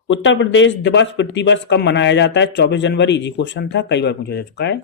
उत्तर प्रदेश दिवस प्रतिवर्ष कब मनाया जाता है? 24 जनवरी। जी क्वेश्चन था, कई बार पूछा जा चुका है।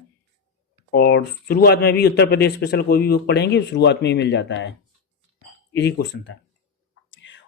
और शुरुआत में भी उत्तर प्रदेश स्पेशल कोई भी बुक पढ़ेंगे शुरुआत में ही मिल जाता है। इजी क्वेश्चन था।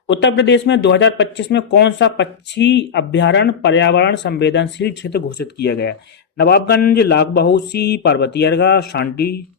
उत्तर प्रदेश में 2025 में कौन सा पक्षी अभ्यारण्य पर्यावरण संवेदनशील क्षेत्र घोषित किया गया? नवाबगंज, लाख बहोसी, पार्वती अर्गा, शांति।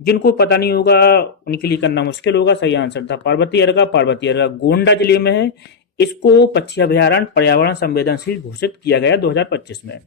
जिनको पता नहीं होगा उनके लिए करना मुश्किल होगा। सही आंसर था पार्वती अर्गा। पार्वती अर्गा गोंडा जिले में है। इसको पक्षी अभ्यारण्य पर्यावरण संवेदनशील घोषित किया गया 2025 में।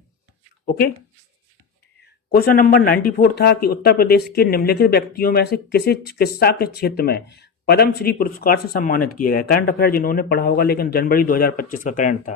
ओके, क्वेश्चन नंबर 94 था कि उत्तर प्रदेश के निम्नलिखित व्यक्तियों में से किसे चिकित्सा के क्षेत्र में पद्मश्री पुरस्कार से सम्मानित किया गया? करंट अफेयर जिन्होंने पढ़ा होगा, लेकिन जनवरी 2025 का करंट था,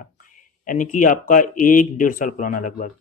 यानी कि आपका 1-1.5 साल पुराना लगभग।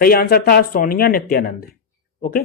सही आंसर था सोनिया नित्यानंद। ओके,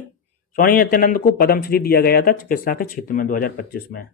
सोनिया नित्यानंद को पद्मश्री दिया गया था चिकित्सा के क्षेत्र में 2025 में।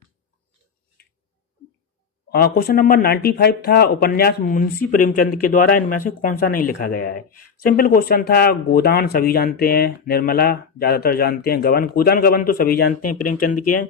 क्वेश्चन नंबर 95 था, उपन्यास मुंशी प्रेमचंद के द्वारा इनमें से कौन सा नहीं लिखा गया है? सिंपल क्वेश्चन था। गोदान सभी जानते हैं, निर्मला ज्यादातर जानते हैं, गोदान गबन तो सभी जानते हैं प्रेमचंद के हैं।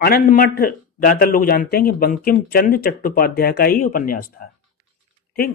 आनंद मठ ज्यादातर लोग जानते हैं कि बंकिम चंद्र चट्टोपाध्याय का ही उपन्यास था। ठीक,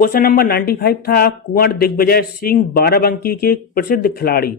क्वेश्चन नंबर 95 था, कुंवर दिग्विजय सिंह बाराबंकी के प्रसिद्ध खिलाड़ी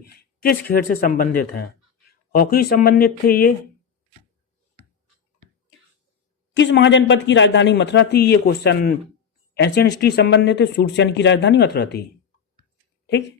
किस खेल से संबंधित हैं? हॉकी संबंधित थे ये। किस महाजनपद की राजधानी मथुरा थी? ये क्वेश्चन एशियन हिस्ट्री संबंधित है। सूरसेन की राजधानी मथुरा थी। ठीक,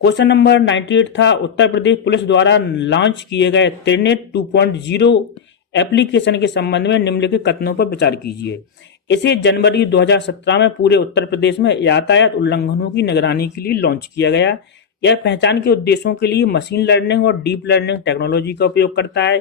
क्वेश्चन नंबर 98 था, उत्तर प्रदेश पुलिस द्वारा लॉन्च किए गए त्रिनेट 2.0 एप्लीकेशन के संबंध में निम्नलिखित कथनों पर विचार कीजिए। इसे जनवरी 2017 में पूरे उत्तर प्रदेश में यातायात उल्लंघनों की निगरानी के लिए लॉन्च किया गया। यह पहचान के उद्देश्यों के लिए मशीन लर्निंग और डीप लर्निंग टेक्नोलॉजी का उपयोग करता है।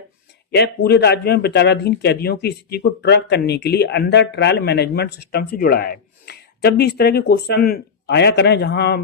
यह पूरे राज्य में विचाराधीन कैदियों की स्थिति को ट्रैक करने के लिए अंडर ट्रायल मैनेजमेंट सिस्टम से जुड़ा है। जब भी इस तरह के क्वेश्चन आया करें जहां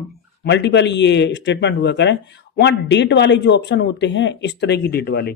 मल्टीपल ये स्टेटमेंट हुआ करें, वहां डेट वाले जो ऑप्शन होते हैं, इस तरह की डेट वाले,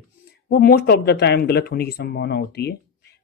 वो मोस्ट ऑफ द टाइम गलत होने की संभावना होती है।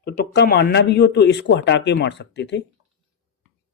तो तुक्का मारना भी हो तो इसको हटा के मार सकते थे,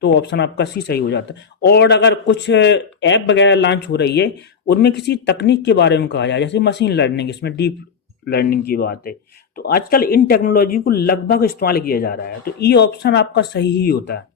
तो ऑप्शन आपका सी सही हो जाता है। और अगर कुछ ऐप वगैरह लॉन्च हो रही है, उनमें किसी तकनीक के बारे में कहा जाए, जैसे मशीन लर्निंग, इसमें डीप लर्निंग की बात है, तो आजकल इन टेक्नोलॉजी को लगभग इस्तेमाल किया जा रहा है, तो ये ऑप्शन आपका सही ही होता है।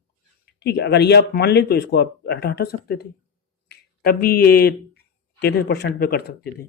ठीक है, अगर ये आप मान ले तो इसको आप हटा सकते थे, तब भी ये 33% पे कर सकते थे।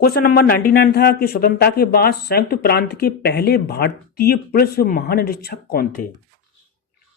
क्वेश्चन नंबर 99 था कि स्वतंत्रता के बाद संयुक्त प्रांत के पहले भारतीय पुलिस महानिरीक्षक कौन थे?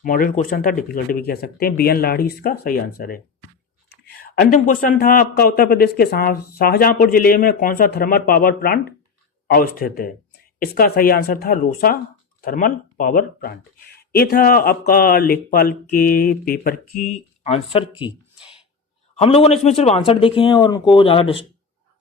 मॉडल क्वेश्चन था, डिफिकल्टी भी कह सकते हैं। BN लाड़ी इसका सही आंसर है। अंतिम क्वेश्चन था आपका, उत्तर प्रदेश के शाहजहांपुर जिले में कौन सा थर्मल पावर प्लांट अवस्थित है? इसका सही आंसर था रोसा थर्मल पावर प्लांट। ये था आपका लेखपाल के पेपर की आंसर की। हम लोगों ने इसमें सिर्फ आंसर देखे हैं और उनको ज़्यादा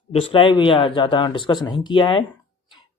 डिस्क्राइब या ज़्यादा डिस्कस नहीं किया है।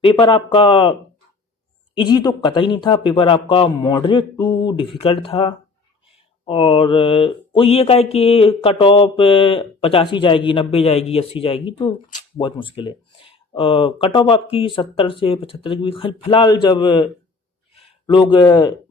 पेपर आपका इजी तो कतई नहीं था, पेपर आपका मॉडरेट टू डिफिकल्ट था। और कोई ये कहे कि कट ऑफ 85 जाएगी, 90 जाएगी, 80 जाएगी, तो बहुत मुश्किल है। कट ऑफ आपकी 70 से 75 की फिलहाल जब लोग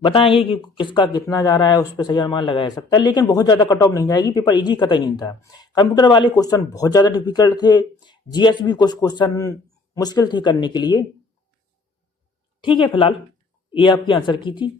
बताएंगे कि किसका कितना जा रहा है, उस पर सही अनुमान लगाया जा सकता है, लेकिन बहुत ज़्यादा कट ऑफ नहीं जाएगी। पेपर इजी कतई नहीं था। कंप्यूटर वाले क्वेश्चन बहुत ज़्यादा डिफिकल्ट थे, जीएस भी कुछ क्वेश्चन मुश्किल थे करने के लिए। ठीक है, फिलहाल ये आपकी आंसर की थी,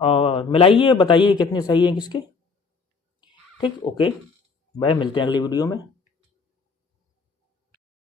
और मिलाइए, बताइए कितने सही हैं किसके। ठीक, ओके बाय, मिलते हैं अगली वीडियो में।